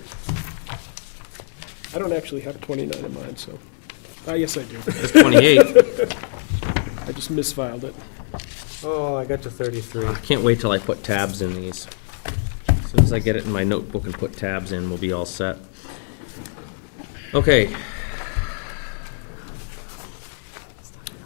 I don't actually have 29 in mind, so, yes, I do. It's 28. I just misfiled it. Oh, I got to 33. I can't wait till I put tabs in these. As soon as I get it in my notebook and put tabs in, we'll be all set. Okay,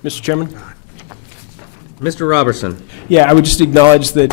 Mr. Chairman? Mr. Robertson. Yeah, I would just acknowledge that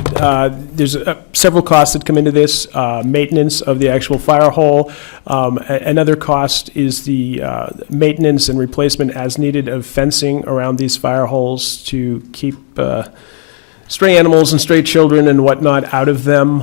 there's several costs that come into this. Maintenance of the actual fire hole. Another cost is the maintenance and replacement as needed of fencing around these fire holes to keep stray animals and stray children and whatnot out of them.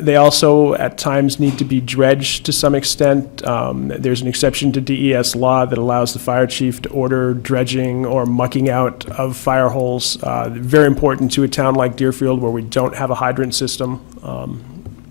They also, at times, need to be dredged to some extent. There's an exception to DES law that allows the fire chief to order dredging or mucking out of fire holes. Very important to a town like Deerfield where we don't have a hydrant system.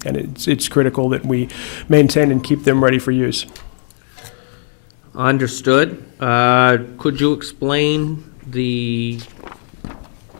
And it's critical that we maintain and keep them ready for use. Understood. Could you explain the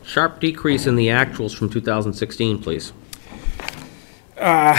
sharp decrease in the actuals from 2016, please? I'm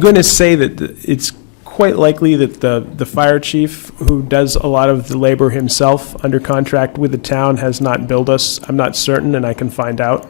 going to say that it's quite likely that the fire chief, who does a lot of the labor himself under contract with the town, has not billed us. I'm not certain, and I can find out.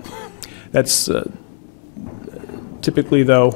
That's typically, though,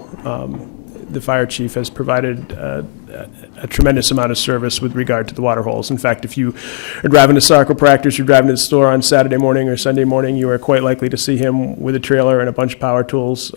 the fire chief has provided a tremendous amount of service with regard to the water holes. In fact, if you are driving to soccer practice, you're driving to the store on Saturday morning or Sunday morning, you are quite likely to see him with a trailer and a bunch of power tools,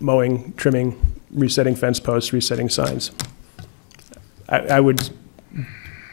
mowing, trimming, resetting fence posts, resetting signs. I would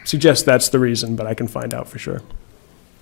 suggest that's the reason, but I can find out for sure.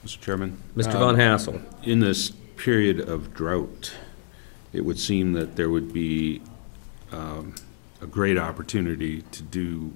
Mr. Chairman? Mr. Von Hassel. In this period of drought, it would seem that there would be a great opportunity to do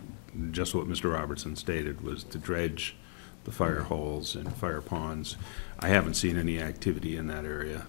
just what Mr. Robertson stated, was to dredge the fire holes and fire ponds. I haven't seen any activity in that area.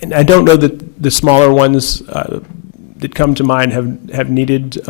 And I don't know that the smaller ones that come to mind have needed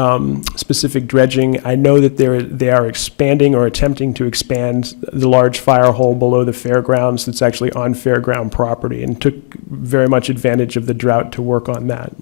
specific dredging. I know that they are expanding or attempting to expand the large fire hole below the fairgrounds that's actually on fairground property, and took very much advantage of the drought to work on that.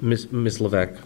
Ms. Levesque.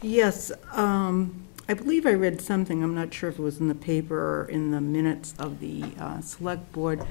Yes, I believe I read something, I'm not sure if it was in the paper or in the minutes of the select board,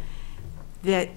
that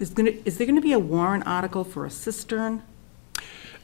is there gonna be a warrant article for a cistern?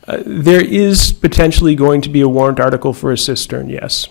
There is potentially going to be a warrant article for a cistern, yes.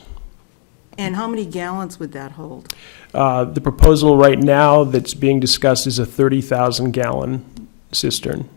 And how many gallons would that hold? The proposal right now that's being discussed is a 30,000 gallon cistern.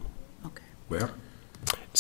Okay. Where?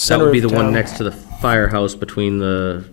That would be Center the of one town. next to the firehouse between the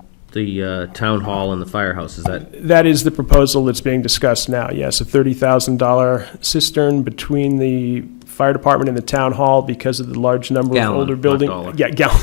town hall and the firehouse, is that? That is the proposal that's being discussed now, yes, a $30,000 cistern between the fire department and the town hall because of the large number Gallon, of older not buildings. dollar. Yeah, gallon.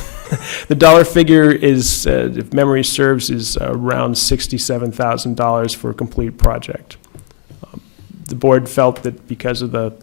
The dollar figure is, if memory serves, is around $67,000 for a complete project. The board felt that because of the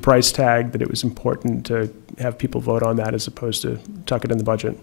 price tag, that it was important to have people vote on that as opposed to tuck it in the budget.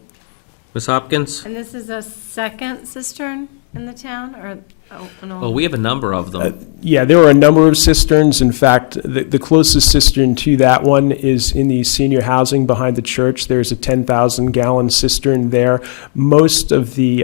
Ms. Hopkins? And this is a second cistern in the town, or, no? Well, we have a number of them. Yeah, there were a number of cisterns. In fact, the closest cistern to that one is in the senior housing behind the church. There's a 10,000 gallon cistern there. Most of the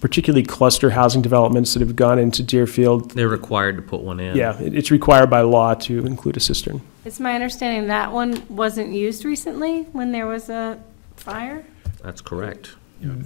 particularly cluster housing developments that have gone into Deerfield, They're required to put one in. yeah, it's required by law to include a cistern. It's my understanding that one wasn't used recently when there was a fire? That's correct.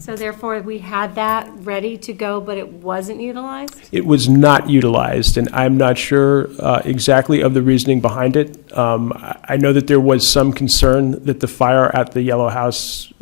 So therefore, we had that ready to go, but it wasn't utilized? It was not utilized, and I'm not sure exactly of the reasoning behind it. I know that there was some concern that the fire at the Yellow House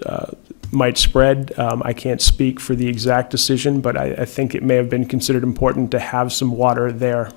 might spread. I can't speak for the exact decision, but I think it may have been considered important to have some water there.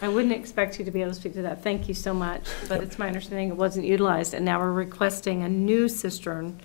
I wouldn't expect you to be able to speak to that. Thank you so much. But it's my understanding it wasn't utilized, and now we're requesting a new cistern.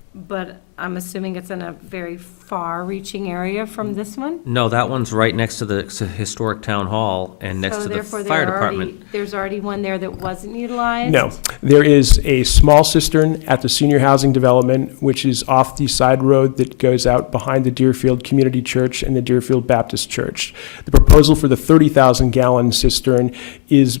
But I'm assuming it's in a very far-reaching area from this one? No, that one's right next to the historic town hall and next to So the therefore, fire department. there's already one there that wasn't utilized? No, there is a small cistern at the senior housing development, which is off the side road that goes out behind the Deerfield Community Church and the Deerfield Baptist Church. The proposal for the 30,000 gallon cistern is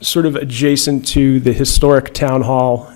sort of adjacent to the historic town hall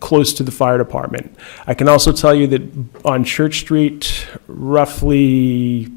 close to the fire department. I can also tell you that on Church Street, roughly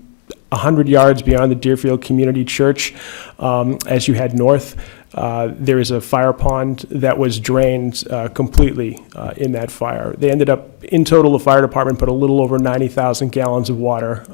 100 yards beyond the Deerfield Community Church, as you head north, there is a fire pond that was drained completely in that fire. They ended up, in total, the fire department put a little over 90,000 gallons of water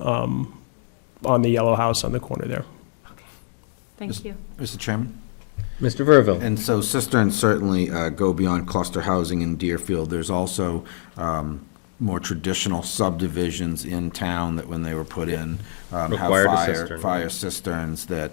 on the yellow house on the corner there. Thank you. Mr. Chairman? Mr. Verville? And so cisterns certainly go beyond cluster housing in Deerfield. There's also more traditional subdivisions in town that when they were put in, have Required a cistern. fire cisterns that,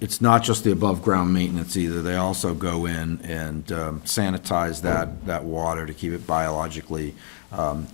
it's not just the above-ground maintenance either. They also go in and sanitize that water to keep it biologically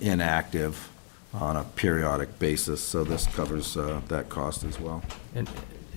inactive on a periodic basis. So this covers that cost as well.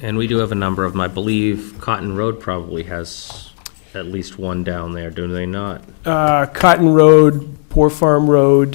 And we do have a number of them. I believe Cotton Road probably has at least one down there, do they not? Cotton Road, Poor Farm Road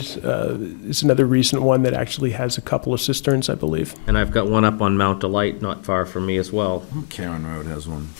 is another recent one that actually has a couple of cisterns, I believe. And I've got one up on Mount Delight, not far from me as well. Karen Road has one.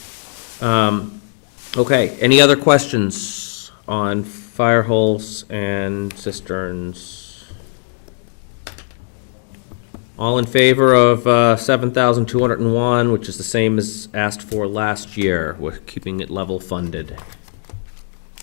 Okay, any other questions on fire holes and cisterns? All in favor of 7,201, which is the same as asked for last year. We're keeping it level funded.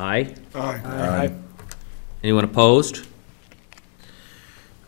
Aye? Aye. Anyone opposed?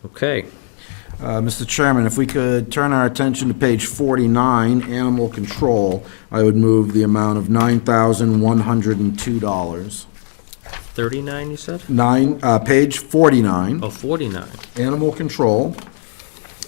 Okay. Mr. Chairman, if we could turn our attention to page 49, animal control, I would move the amount of $9,102. 39, you said? Page 49, Oh, 49. animal control,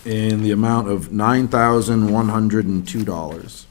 in the amount of $9,102.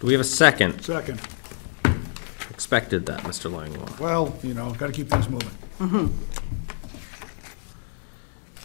Do we have a second? Second. Expected that, Mr. Langlois. Well, you know, got to keep things moving.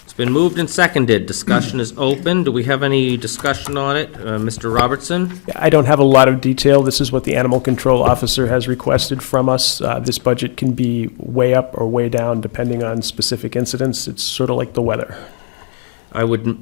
It's been moved and seconded. Discussion is open. Do we have any discussion on it? Mr. Robertson? I don't have a lot of detail. This is what the animal control officer has requested from us. This budget can be way up or way down depending on specific incidents. It's sort of like the weather. I would,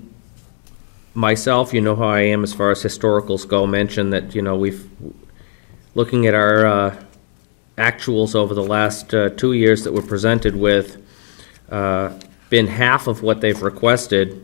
myself, you know how I am as far as historicals go, mention that, you know, looking at our actuals over the last 2 years that we're presented with, been half of what they've requested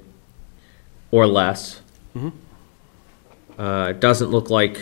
or less. It doesn't look like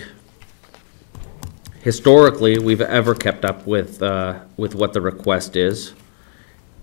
historically we've ever kept up with what the request is.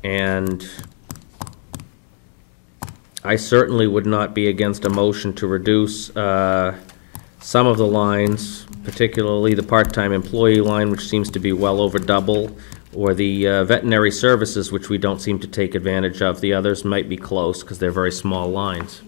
And I certainly would not be against a motion to reduce some of the lines, particularly the part-time employee line, which seems to be well over double, or the veterinary services, which we don't seem to take advantage of. The others might be close, because they're very small lines.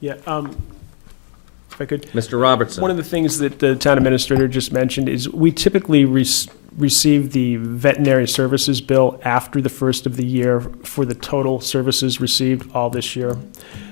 Yeah, if I could. Mr. Robertson? One of the things that the town administrator just mentioned is we typically receive the veterinary services bill after the first of the year for the total services received all this year.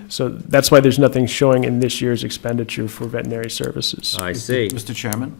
So that's why there's nothing showing in this year's expenditure for veterinary services. I see. Mr. Chairman?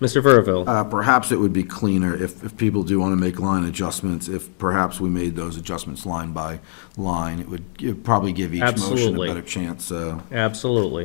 Mr. Verville? Perhaps it would be cleaner if people do want to make line adjustments, if perhaps we made those adjustments line by line. It would probably give each motion a Absolutely. better chance. Absolutely.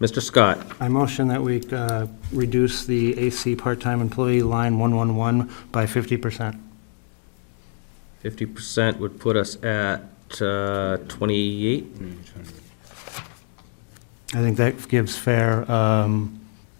Mr. Scott? I motion that we reduce the AC part-time employee line 111 by 50%. 50% would put us at 28? I think that gives fair,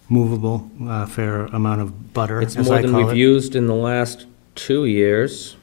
movable, fair amount of butter, It's as more I than call we've it. used in the last 2 years.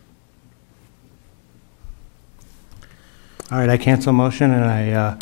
All right, I cancel motion and I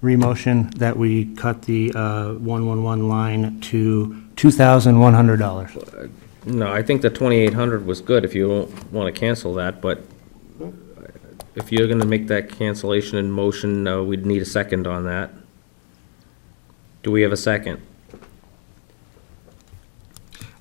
re-motion that we cut the 111 line to $2,100. No, I think the 2,800 was good if you want to cancel that, but if you're going to make that cancellation in motion, we'd need a second on that. Do we have a second?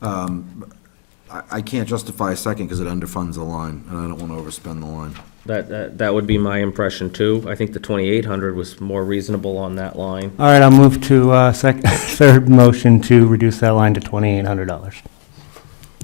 I can't justify a second because it underfunds the line, and I don't want to overspend the line. That would be my impression too. I think the 2,800 was more reasonable on that line. All right, I'll move to third motion to reduce that line to $2,800.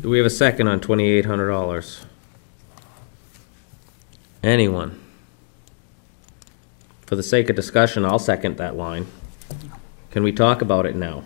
Do we have a second on $2,800? Anyone? For the sake of discussion, I'll second that line. Can we talk about it now?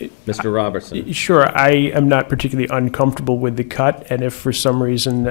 Mr. Mr. Robertson. Sure, I am not particularly uncomfortable with the cut, and if for some reason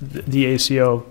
the ACO,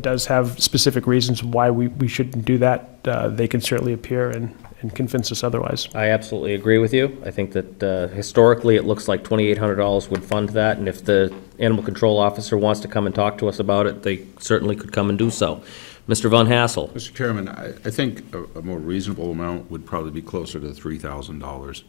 does have specific reasons why we shouldn't do that, they can certainly appear and convince us otherwise. I absolutely agree with you. I think that historically, it looks like $2,800 would fund that, and if the animal control officer wants to come and talk to us about it, they certainly could come and do so. Mr. Von Hassel. Mr. Chairman, I think a more reasonable amount would probably be closer to $3,000.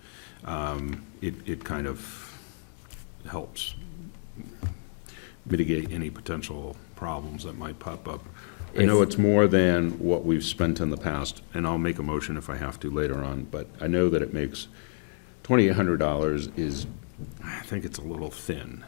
It kind of helps mitigate any potential problems that might pop up. I know it's more than what we've spent in the past, and I'll make a motion if I have to later on, but I know that it makes, $2,800 is, I think it's a little thin.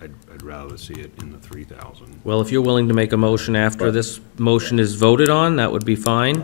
I'd rather see it in the 3,000. Well, if you're willing to make a motion after this motion is voted on, that would be fine.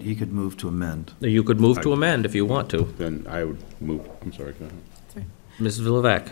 He could move to amend. You could move to amend if you want to. Then I would move, I'm sorry, go ahead. Mrs. Villavac.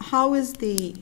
How is the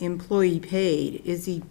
employee paid? Is he,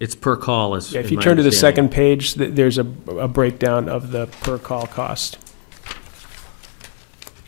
It's per call, is Yeah, if is you my turn to the understanding. second page, there's a breakdown of the per-call cost.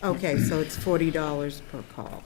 okay, so it's $40 per call.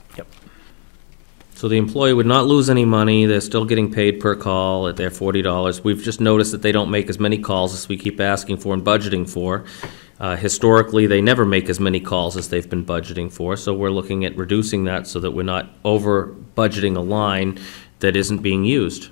So the employee would not lose any money, they're still getting paid per call at their $40. We've just noticed that they don't make as many calls as we keep asking for and budgeting for. Historically, they never make as many calls as they've been budgeting for, so we're looking at reducing that so that we're not over budgeting a line that isn't being used.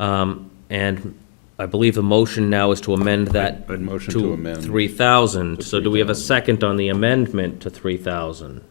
And I believe the motion now is to amend that I'd motion to amend 3,000. to So do we have a 3,000. second on the amendment to 3,000?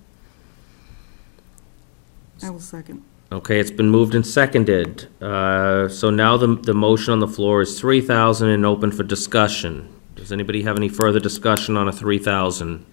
I will second. Okay, it's been moved and seconded. So now the motion on the floor is 3,000 and open for discussion. Does anybody have any further discussion on a 3,000?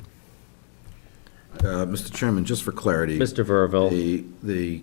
Mr. Chairman, just for clarity. Mr. Verville? The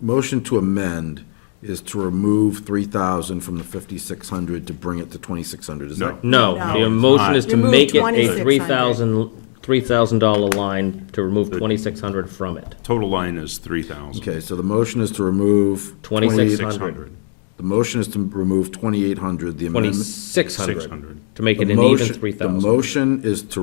motion to amend is to remove 3,000 from the 5,600 to bring it to 2,600, is that? No, No. the motion is to Remove make it a 2,600. $3,000 line to remove 2,600 from it. Total line is 3,000. Okay, so the motion is to remove 2,600. The motion is to remove 2,800, the amendment. 2,600, 600. to make The it an even motion- 3,000. The motion is to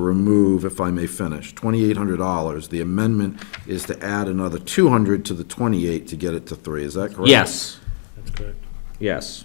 remove, if I may finish, $2,800. The amendment is to add another 200 to the 28 to get it to 3, is that correct? Yes. That's correct. Yes.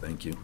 Thank you.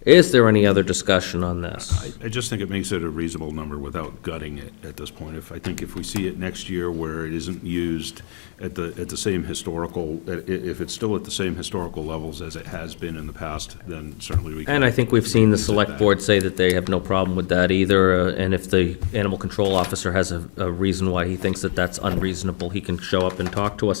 Is there any other discussion on this? I just think it makes it a reasonable number without gutting it at this point. I think if we see it next year where it isn't used at the same historical, if it's still at the same historical levels as it has been in the past, then certainly we can. And I think we've seen the revisit select that. board say that they have no problem with that either, and if the animal control officer has a reason why he thinks that that's unreasonable, he can show up and talk to us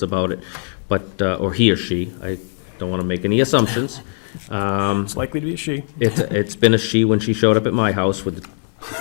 about it, but, or he or she, I don't want to make any assumptions. It's likely to be a she. It's been a she when she showed up at my house with the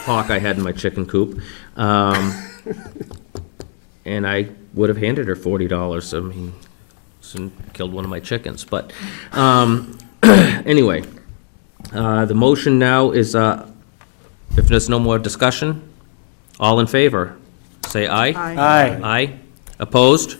hawk I had in my chicken coop. And I would have handed her $40. I mean, and killed one of my chickens, but, anyway. The motion now is, if there's no more discussion, all in favor, say aye. Aye. Aye. Opposed?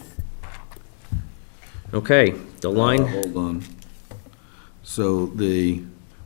Okay, the line, Hold on. So the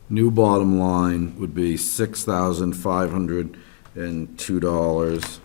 new bottom line would be $6,502.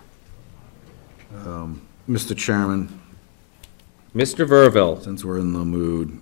Mr. Chairman, Mr. Verville, since we're in the mood,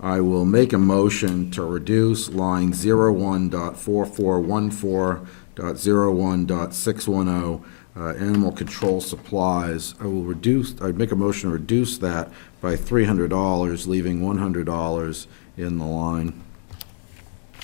I will make a motion to reduce line 01.4414.01.610, animal control supplies. I'd make a motion to reduce that by $300, leaving $100 in the line.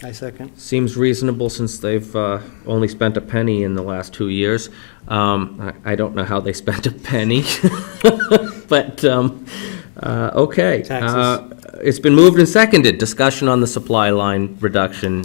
I second. seems reasonable since they've only spent a penny in the last 2 years. I don't know how they spent a penny, but, okay. Taxes. It's been moved and seconded, discussion on the supply line reduction,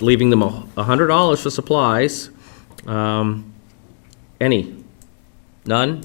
leaving them $100 for supplies. Any? None?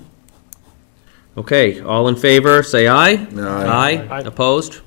Okay, all in favor, say aye. Aye. Aye. Opposed?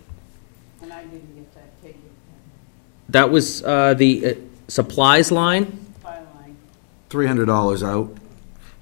That was the supplies line, $300 out.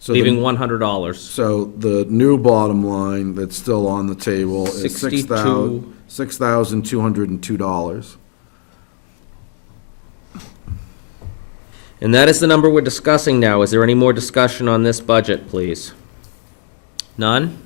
So the- leaving $100. So the new bottom line that's still on the table is 62. $6,202. And that is the number we're discussing now. Is there any more discussion on this budget, please? None?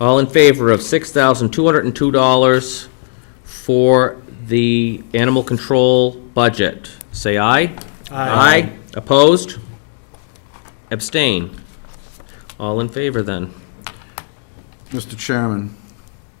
All in favor of $6,202 for the animal control budget, say aye. Aye. Opposed? Abstain? All in favor, then. Mr. Chairman,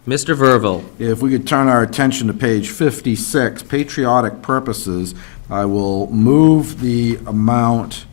Mr. Verville, if we could turn our attention to page 56, patriotic purposes, I will move the amount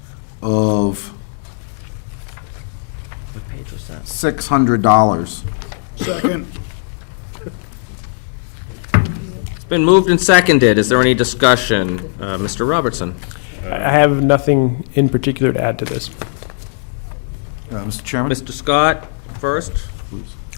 of what page was that? $600. Second. It's been moved and seconded. Is there any discussion? Mr. Robertson? I have nothing in particular to add to this. Mr. Chairman? Mr. Scott first?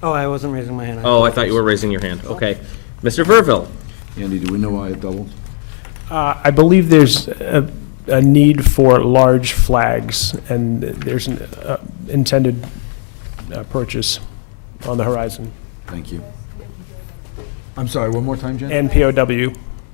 Oh, I wasn't raising my hand. Oh, I thought you were raising your hand. Okay. Mr. Verville? Andy, do we know why it doubled? I believe there's a need for large flags, and there's an intended purchase on the horizon. Thank you. I'm sorry, one more time, Jen? And POW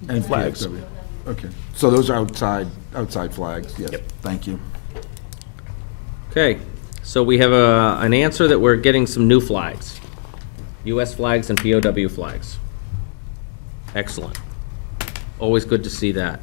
And flags. PXW. Okay, so those are outside flags, yes. Yep. Thank you. Okay, so we have an answer that we're getting some new flags. US flags and POW flags. Excellent. Always good to see that.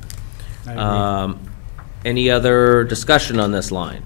Any other discussion on this line?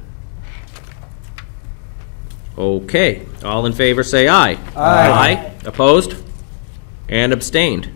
Okay, all in favor say aye. Aye. Opposed? And abstained?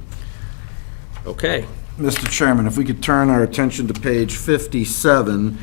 Okay. Mr. Chairman, if we could turn our attention to page 57,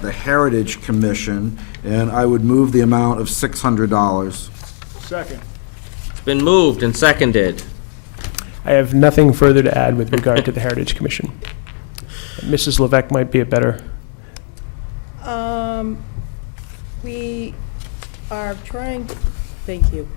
the Heritage Commission, and I would move the amount of $600. Second. It's been moved and seconded. I have nothing further to add with regard to the Heritage Commission. Mrs. Levesque might be a better. We are trying, thank you.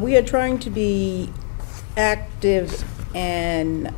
We are trying to be active and,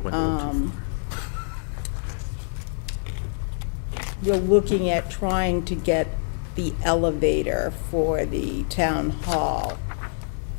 we're looking at trying to get the elevator for the town hall.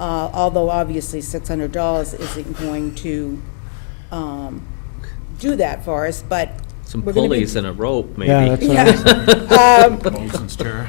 Although obviously $600 isn't going to do that for us, but Some we're gonna be- pulleys and a rope, maybe. Yeah, that's what I was Bolton's chair.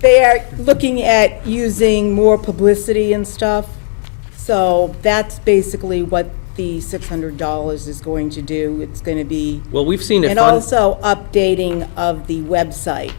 they are looking at using more publicity and stuff. So that's basically what the $600 is going to do. It's going to be, Well, we've seen it and funded, also updating of the website.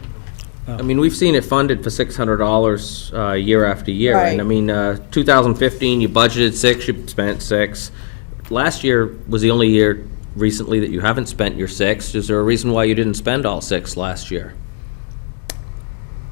I mean, we've seen it funded for $600 year after year. And I Right. mean, 2015, you budgeted 6, you spent 6. Last year was the only year recently that you haven't spent your 6. Is there a reason why you didn't spend all 6 last year?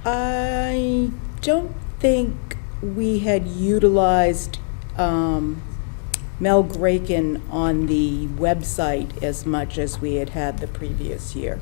I don't think we had utilized Mel Graken on the website as much as we had had the previous year.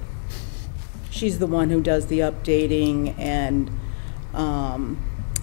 She's the one who does the updating, and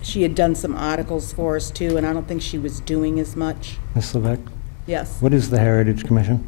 she had done some articles for us too, and I don't think she was doing as much. Ms. Levesque, Yes. what is the Heritage Commission?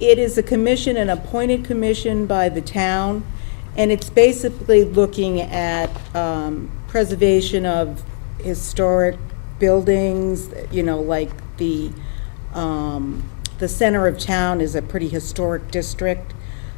It is a commission, an appointed commission by the town, and it's basically looking at preservation of historic buildings, you know, like the center of town is a pretty historic district.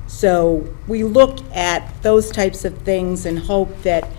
So we look at those types of things and hope that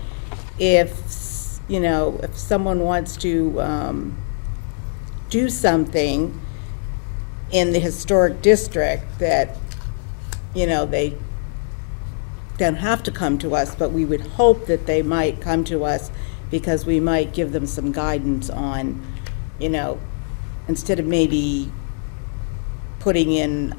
if, you know, if someone wants to do something in the historic district, that, you know, they don't have to come to us, but we would hope that they might come to us because we might give them some guidance on, you know, instead of maybe putting in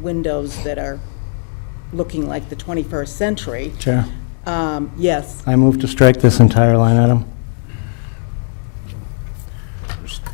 windows that are looking like the 21st century. Chair, Yes. I move to strike this entire line item.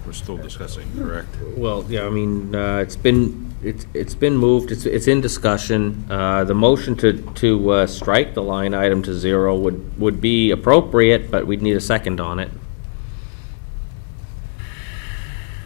We're still discussing, correct? Well, yeah, I mean, it's been moved, it's in discussion. The motion to strike the line item to 0 would be appropriate, but we'd need a second on it.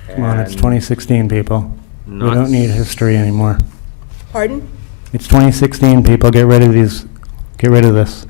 Come on, it's And 2016, people. We not don't need history anymore. Pardon? It's 2016, people. Get rid of these, get rid of this.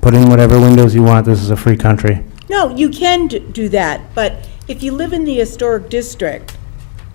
Put in whatever windows you want. This is a free country. No, you can do that, but if you live in the historic district,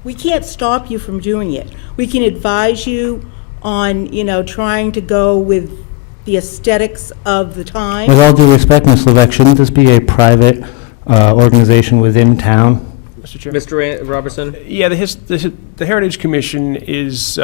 we can't stop you from doing it. We can advise you on, trying to go with the aesthetics of the time. With all due respect, Ms. Levesque, shouldn't this be a private organization within town? Mr. Chair? Mr. Robertson? Yeah, the Heritage Commission is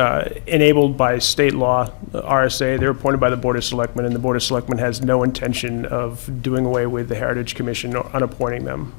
enabled by state law, RSA. They're appointed by the Board of Selectmen, and the Board of Selectmen has no intention of doing away with the Heritage Commission or unappointing them.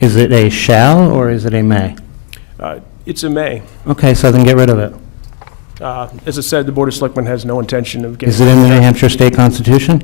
Is it a shall or is it a may? It's a may. Okay, so then get rid of it. As I said, the Board of Selectmen has no intention of getting... Is it in the New Hampshire State Constitution?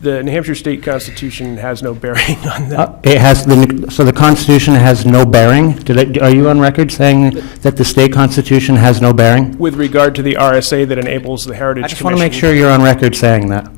The New Hampshire State Constitution has no bearing on that. It has, so the Constitution has no bearing? Are you on record saying that the state Constitution has no bearing? With regard to the RSA that enables the Heritage I Commission... just want to make sure you're on record saying that.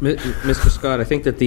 Mr. Scott, I think that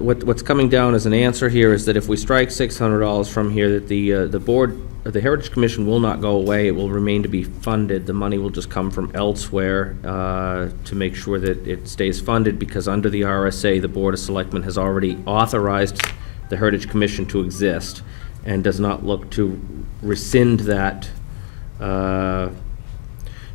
what's coming down as an answer here is that if we strike $600 from here, that the board, the Heritage Commission will not go away. It will remain to be funded. The money will just come from elsewhere to make sure that it stays funded, because under the RSA, the Board of Selectmen has already authorized the Heritage Commission to exist and does not look to rescind that.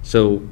So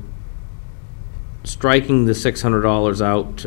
striking the $600 out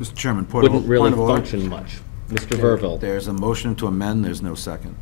Mr. Chairman, point wouldn't really of order. function much. Mr. Verville? There's a motion to amend, there's no second.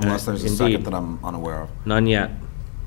Unless there's a Indeed. second that I'm unaware of. None yet.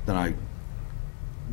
Then I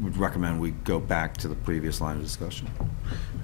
would recommend we go back to the previous line of discussion.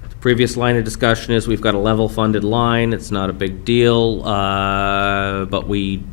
The previous line of discussion is we've got a level funded line. It's not a big deal, but we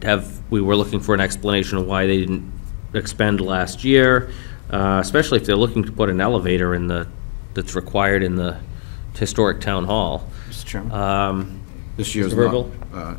were looking for an explanation of why they didn't expend last year, especially if they're looking to put an elevator in that's required in the historic town hall. Mr. Chairman? This year is Mr. not, Verville?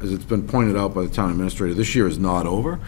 as it's been pointed out by the town administrator, this year is not over.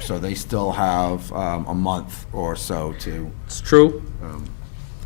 So they still have a month or so to, It's true.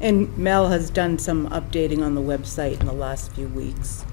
And Mel has done some updating on the website in the last few weeks.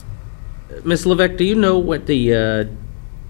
Ms. Levesque, do you know what the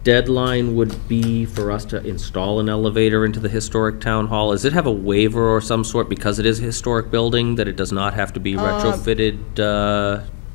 deadline would be for us to install an elevator into the historic town hall? Does it have a waiver or some sort because it is a historic building, that it does not have to be retrofitted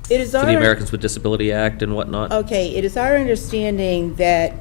It is for the our, Americans with Disability Act and whatnot? okay, it is our understanding that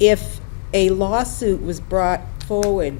if a lawsuit was brought forward,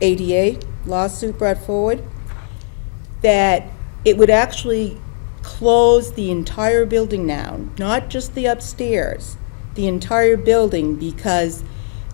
ADA lawsuit brought forward, that it would actually close the entire building down, not just the upstairs, the entire building, because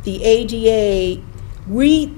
the ADA,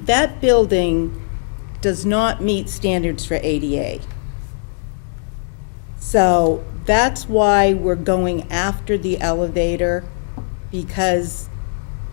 that building does not meet standards for ADA. So that's why we're going after the elevator, because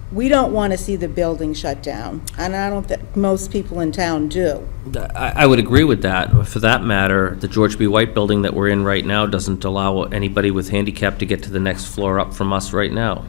we don't want to see the building shut down, and I don't think most people in town do. I would agree with that. For that matter, the George B. White building that we're in right now doesn't allow anybody with handicap to get to the next floor up from us right now.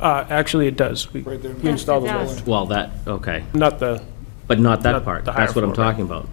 Actually, it does. We installed the Yes, it building. does. Well, that, okay, Not the, but not that Not part. the higher That's what I'm floor, right. talking about.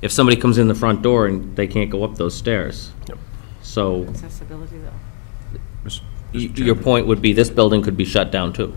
If somebody comes in the front door and they can't go up those stairs. Yep. So Accessibility, though. your point would be this building could be shut down too.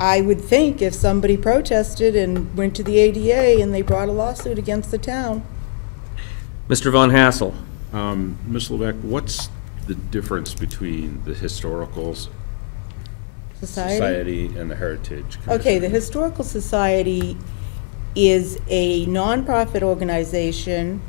I would think if somebody protested and went to the ADA and they brought a lawsuit against the town. Mr. Von Hassel? Ms. Levesque, what's the difference between the Historical Society and the Heritage Commission? Okay, the Historical Society is a nonprofit organization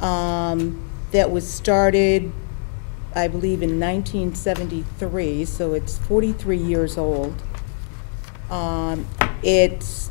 that was started, I believe, in 1973, so it's 43 years old. It's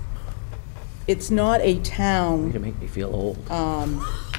not a town. You're gonna make me feel old.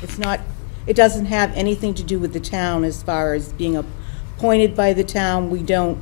It's not, it doesn't have anything to do with the town as far as being appointed by the town. We don't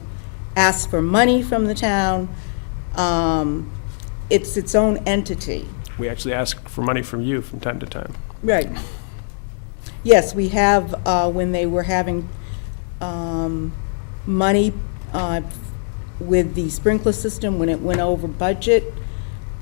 ask for money from the town. It's its own entity. we actually ask for money from you from time to time. Right. Yes, we have, when they were having money with the sprinkler system, when it went over budget,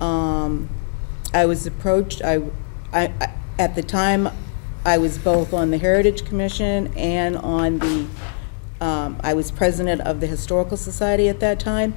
I was approached, at the time, I was both on the Heritage Commission and on the, I was president of the Historical Society at that time,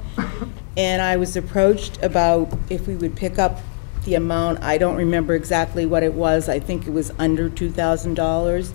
and I was approached about if we would pick up the amount, I don't remember exactly what it was, I think it was under $2,000.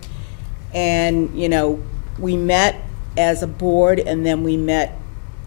And, you know, we met as a board, and then we met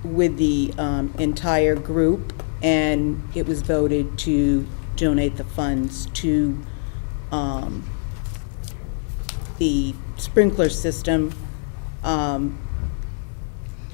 with the entire group, and it was voted to donate the funds to the sprinkler system,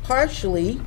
partially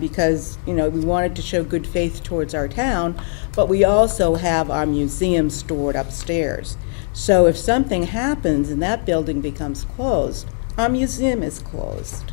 because, you know, we wanted to show good faith towards our town, but we also have our museum stored upstairs. So if something happens and that building becomes closed, our museum is closed.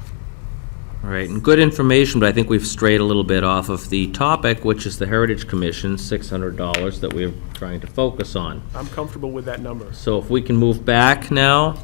All right, and good information, but I think we've strayed a little bit off of the topic, which is the Heritage Commission, $600 that we're trying to focus on. I'm comfortable with that number. So if we can move back now,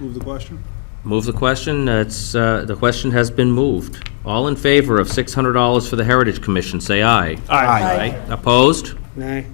Move the question? move the question, the question has been moved. All in favor of $600 for the Heritage Commission, say aye. Aye. Opposed? Nay.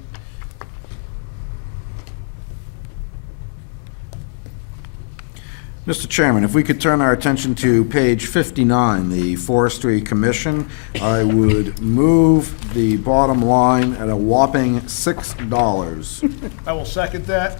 Mr. Chairman, if we could turn our attention to page 59, the Forestry Commission, I would move the bottom line at a whopping $6. I will second that.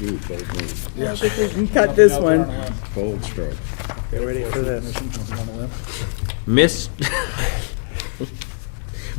I think we can cut this one. Bold stroke. Get ready for this. Miss,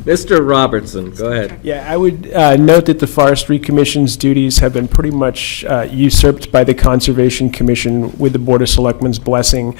Mr. Robertson, go ahead. Yeah, I would note that the Forestry Commission's duties have been pretty much usurped by the Conservation Commission with the Board of Selectmen's blessing.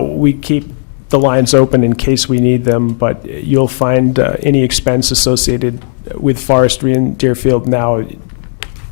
We keep the lines open in case we need them, but you'll find any expense associated with forestry in Deerfield now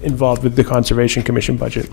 involved with the Conservation Commission budget.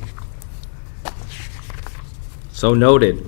So noted.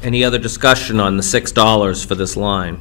Any other discussion on the $6 for this line?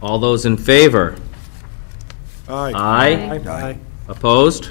All those in favor? Aye. Aye. Aye. Opposed?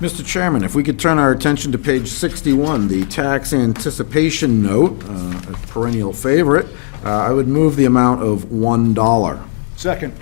Mr. Chairman, if we could turn our attention to page 61, the tax anticipation note, a perennial favorite, I would move the amount of $1. Second.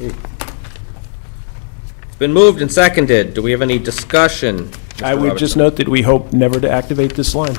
It's been moved and seconded. Do we have any discussion? I would just note that we hope never to activate this line.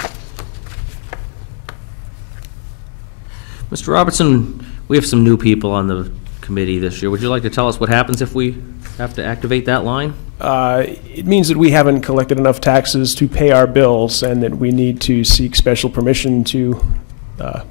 Mr. Robertson, we have some new people on the committee this year. Would you like to tell us what happens if we have to activate that line? It means that we haven't collected enough taxes to pay our bills and that we need to seek special permission to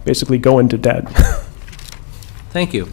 basically go into debt. Thank you.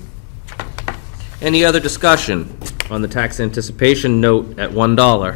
Any other discussion on the tax anticipation note at $1,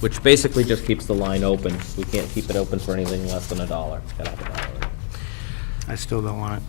which basically just keeps the line open? We can't keep it open for anything less than $1. It's gotta have $1. I still don't want it.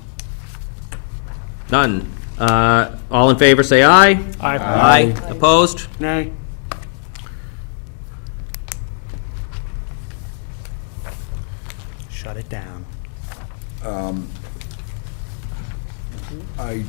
None. All in favor, say aye. Aye. Aye. Opposed? Nay. Shut it down. I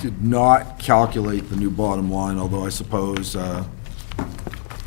did not calculate the new bottom line, although I suppose if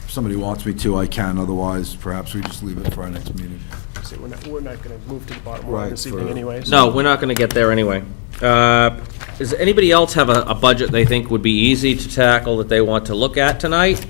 somebody wants me to, I can. Otherwise, perhaps we just leave it for our next meeting. So we're not going to move to the bottom line Right, this evening for- anyways. No, we're not gonna get there anyway. Does anybody else have a budget they think would be easy to tackle that they want to look at tonight?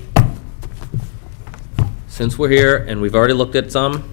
Since we're here and we've already looked at some.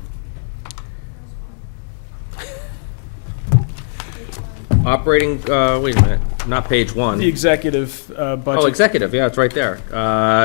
Operating, wait a minute, not page one. The executive budget. Oh, executive, yeah, it's right there.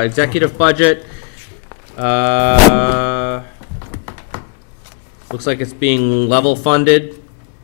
Executive budget. Looks like it's being level funded,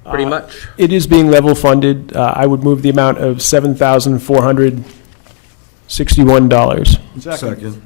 pretty much. It is being level funded. I would move the amount of $7,461. Second.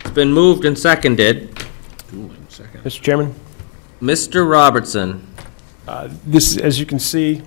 It's been moved and seconded. Mr. Chairman, Mr. Robertson, this, as you can see,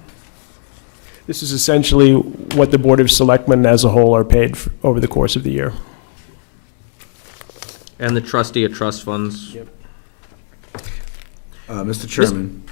this is essentially what the Board of Selectmen as a whole are paid over the course of the year. and the trustee of trust funds, Yep. Mr. Chairman,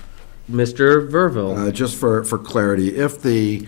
Mr. Verville. just for clarity, if the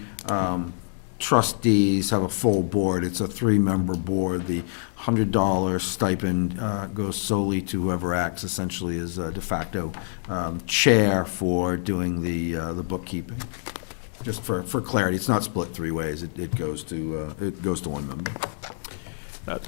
trustees have a full board, it's a three-member board, the $100 stipend goes solely to whoever acts essentially as de facto chair for doing the bookkeeping. Just for clarity, it's not split three ways, it goes to one member.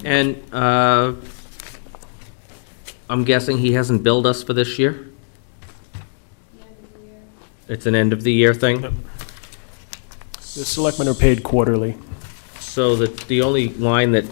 And I'm guessing he hasn't billed us for this year? It's an end-of-the-year thing? Yep. The selectmen are paid quarterly. So the only line that,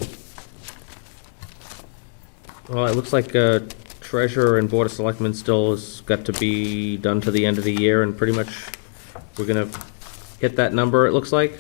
well, it looks like treasurer and board of selectmen still has got to be done to the end of the year, and pretty much we're gonna hit that number, it looks like.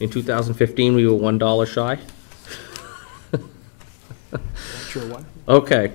In 2015, we were $1 shy. Sure what? Okay.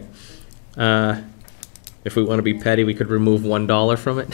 If we want to be petty, we could remove $1 from it.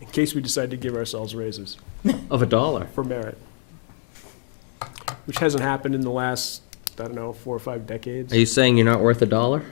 In case we decide to give ourselves raises Of $1. for merit. Which hasn't happened in the last, I don't know, 4 or 5 decades. Are you saying you're not worth $1?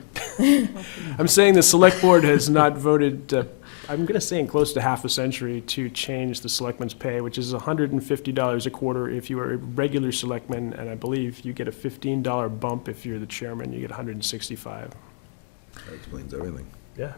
I'm saying the select board has not voted, I'm gonna say in close to half a century, to change the selectmen's pay, which is $150 a quarter if you are a regular selectman, and I believe you get a $15 bump if you're the chairman, you get $165. That explains everything. Yeah.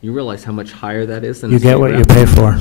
You realize how much higher that is than You the get state what you rep? pay for.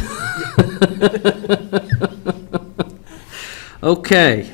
Okay,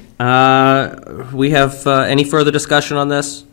we have, any further discussion on this?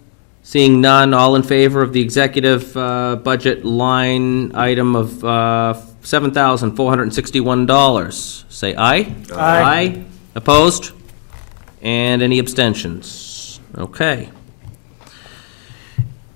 Seeing none, all in favor of the executive, budget line item of, $7,461, say aye. Aye. Opposed? And any abstentions? Okay.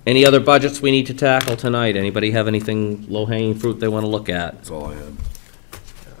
Any other budgets we need to tackle tonight? Anybody have anything low-hanging fruit they want to look at? That's all I had.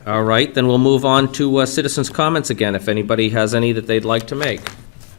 All right, then we'll move on to citizens' comments again, if anybody has any that they'd like to make.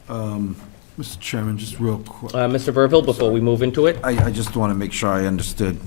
Mr. Chairman, just real quick. Mr. Burville, before we move into it? I just want to make sure I understood,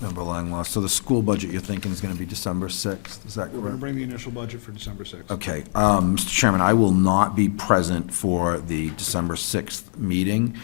Member Langlois. So the school budget you're thinking is going to be December 6th, is that We're going to correct? bring the initial budget for December 6th. Okay, Mr. Chairman, I will not be present for the December 6th meeting.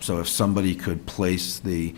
So if somebody could place the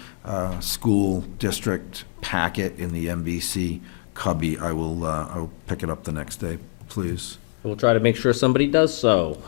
school district packet in the MVC cubby, I'll pick it up the next day, please. We'll try to make sure somebody does so.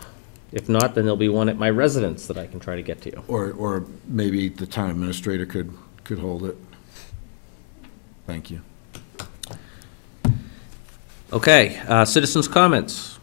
If not, then there'll be one at my residence that I can try to get to you. Or maybe the town administrator could hold it. Thank you. Okay, citizens' comments.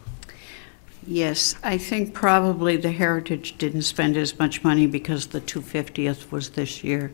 Yes, I think probably the Heritage didn't spend as much money because the 250th was this year.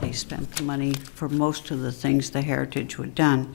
They spent the money for most of the things the Heritage would done.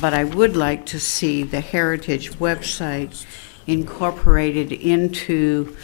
But I would like to see the Heritage website incorporated into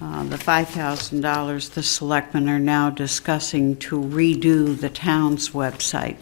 the $5,000 the selectmen are now discussing to redo the town's website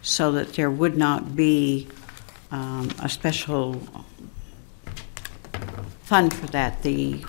so that there would not be a special fund for that. The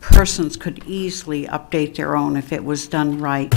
persons could easily update their own if it was done right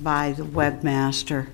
by the webmaster.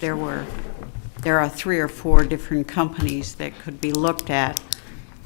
There are 3 or 4 different companies that could be looked at.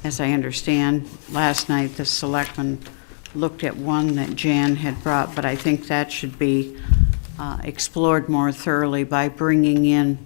As I understand, last night the selectmen looked at one that Jan had brought, but I think that should be explored more thoroughly by bringing in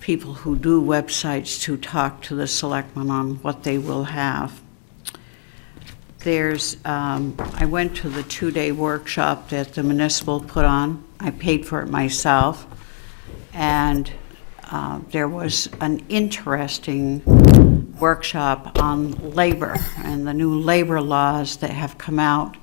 people who do websites to talk to the selectmen on what they will have. I went to the 2-day workshop that the municipal put on. I paid for it myself. And there was an interesting workshop on labor and the new labor laws that have come out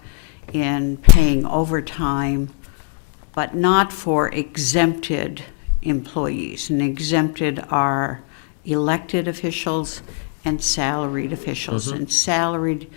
in paying overtime, but not for exempted employees. And exempted are elected officials and salaried officials. And salaried,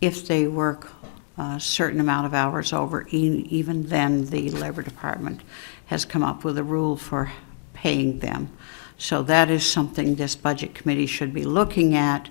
if they work a certain amount of hours over, even then the Labor Department has come up with a rule for paying them. So that is something this budget committee should be looking at,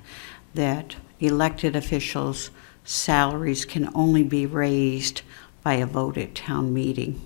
that elected officials' salaries can only be raised by a vote at town meeting,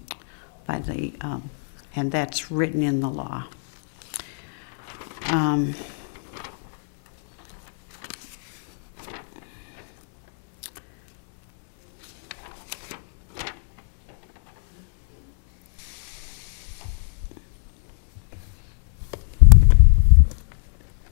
and that's written in the law.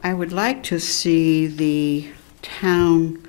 I would like to see the town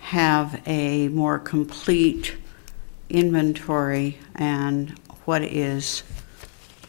have a more complete inventory and what is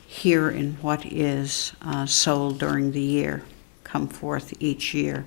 here and what is sold during the year come forth each year.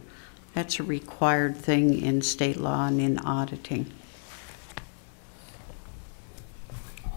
That's a required thing in state law and in auditing.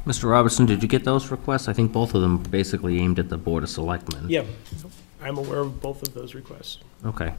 Mr. Robertson, did you get those requests? I think both of them basically aimed at the Board of Selectmen. Yeah, I'm aware of both of those requests. Okay.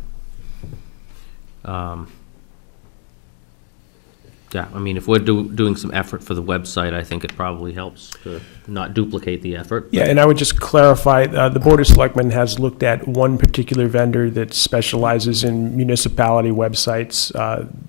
Yeah, I mean, if we're doing some effort for the website, I think it probably helps to not duplicate the effort. Yeah, and I would just clarify, the Board of Selectmen has looked at one particular vendor that specializes in municipality websites.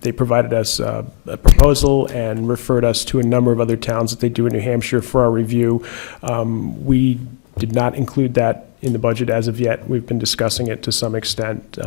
They provided us a proposal and referred us to a number of other towns that they do in New Hampshire for our review. We did not include that in the budget as of yet. We've been discussing it to some extent,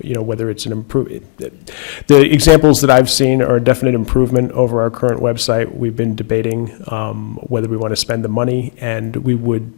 whether it's an improvement. The examples that I've seen are a definite improvement over our current website. We've been debating whether we want to spend the money, and we would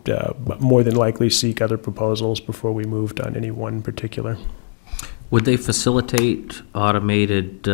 more than likely seek other proposals before we moved on any one particular. Would they facilitate automated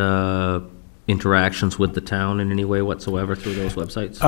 interactions with the town in any way whatsoever through those websites?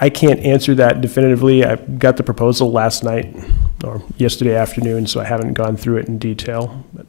I can't answer that definitively. I got the proposal last night or yesterday afternoon, so I haven't gone through it in detail. But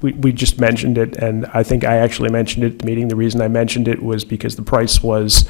we just mentioned it, and I think I actually mentioned it at the meeting. The reason I mentioned it was because the price was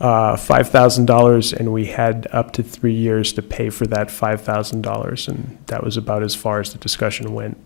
$5,000, and we had up to 3 years to pay for that $5,000, and that was about as far as the discussion went.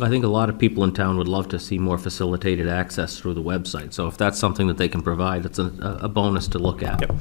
I think a lot of people in town would love to see more facilitated access through the website, so if that's something that they can provide, it's a bonus to look at. Yep.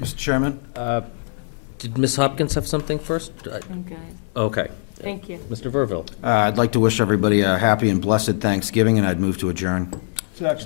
Mr. Chairman? Did Ms. Hopkins have something first? I'm good. Okay. Thank you. Mr. Verville? I'd like to wish everybody a happy and blessed Thanksgiving, and I'd move to adjourn. That's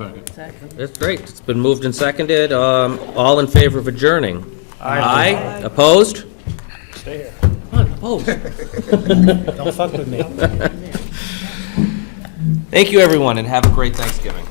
great. It's been moved and seconded. All in favor of adjourning? Aye. Opposed? Stay here. Come on, opposed. Don't fuck with me. Thank you, everyone, and have a great Thanksgiving.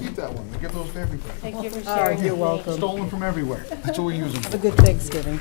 Keep that one, we get those for everybody. Thank you for sharing. You're welcome. Stolen from everywhere. That's what we use them for. Have a good Thanksgiving.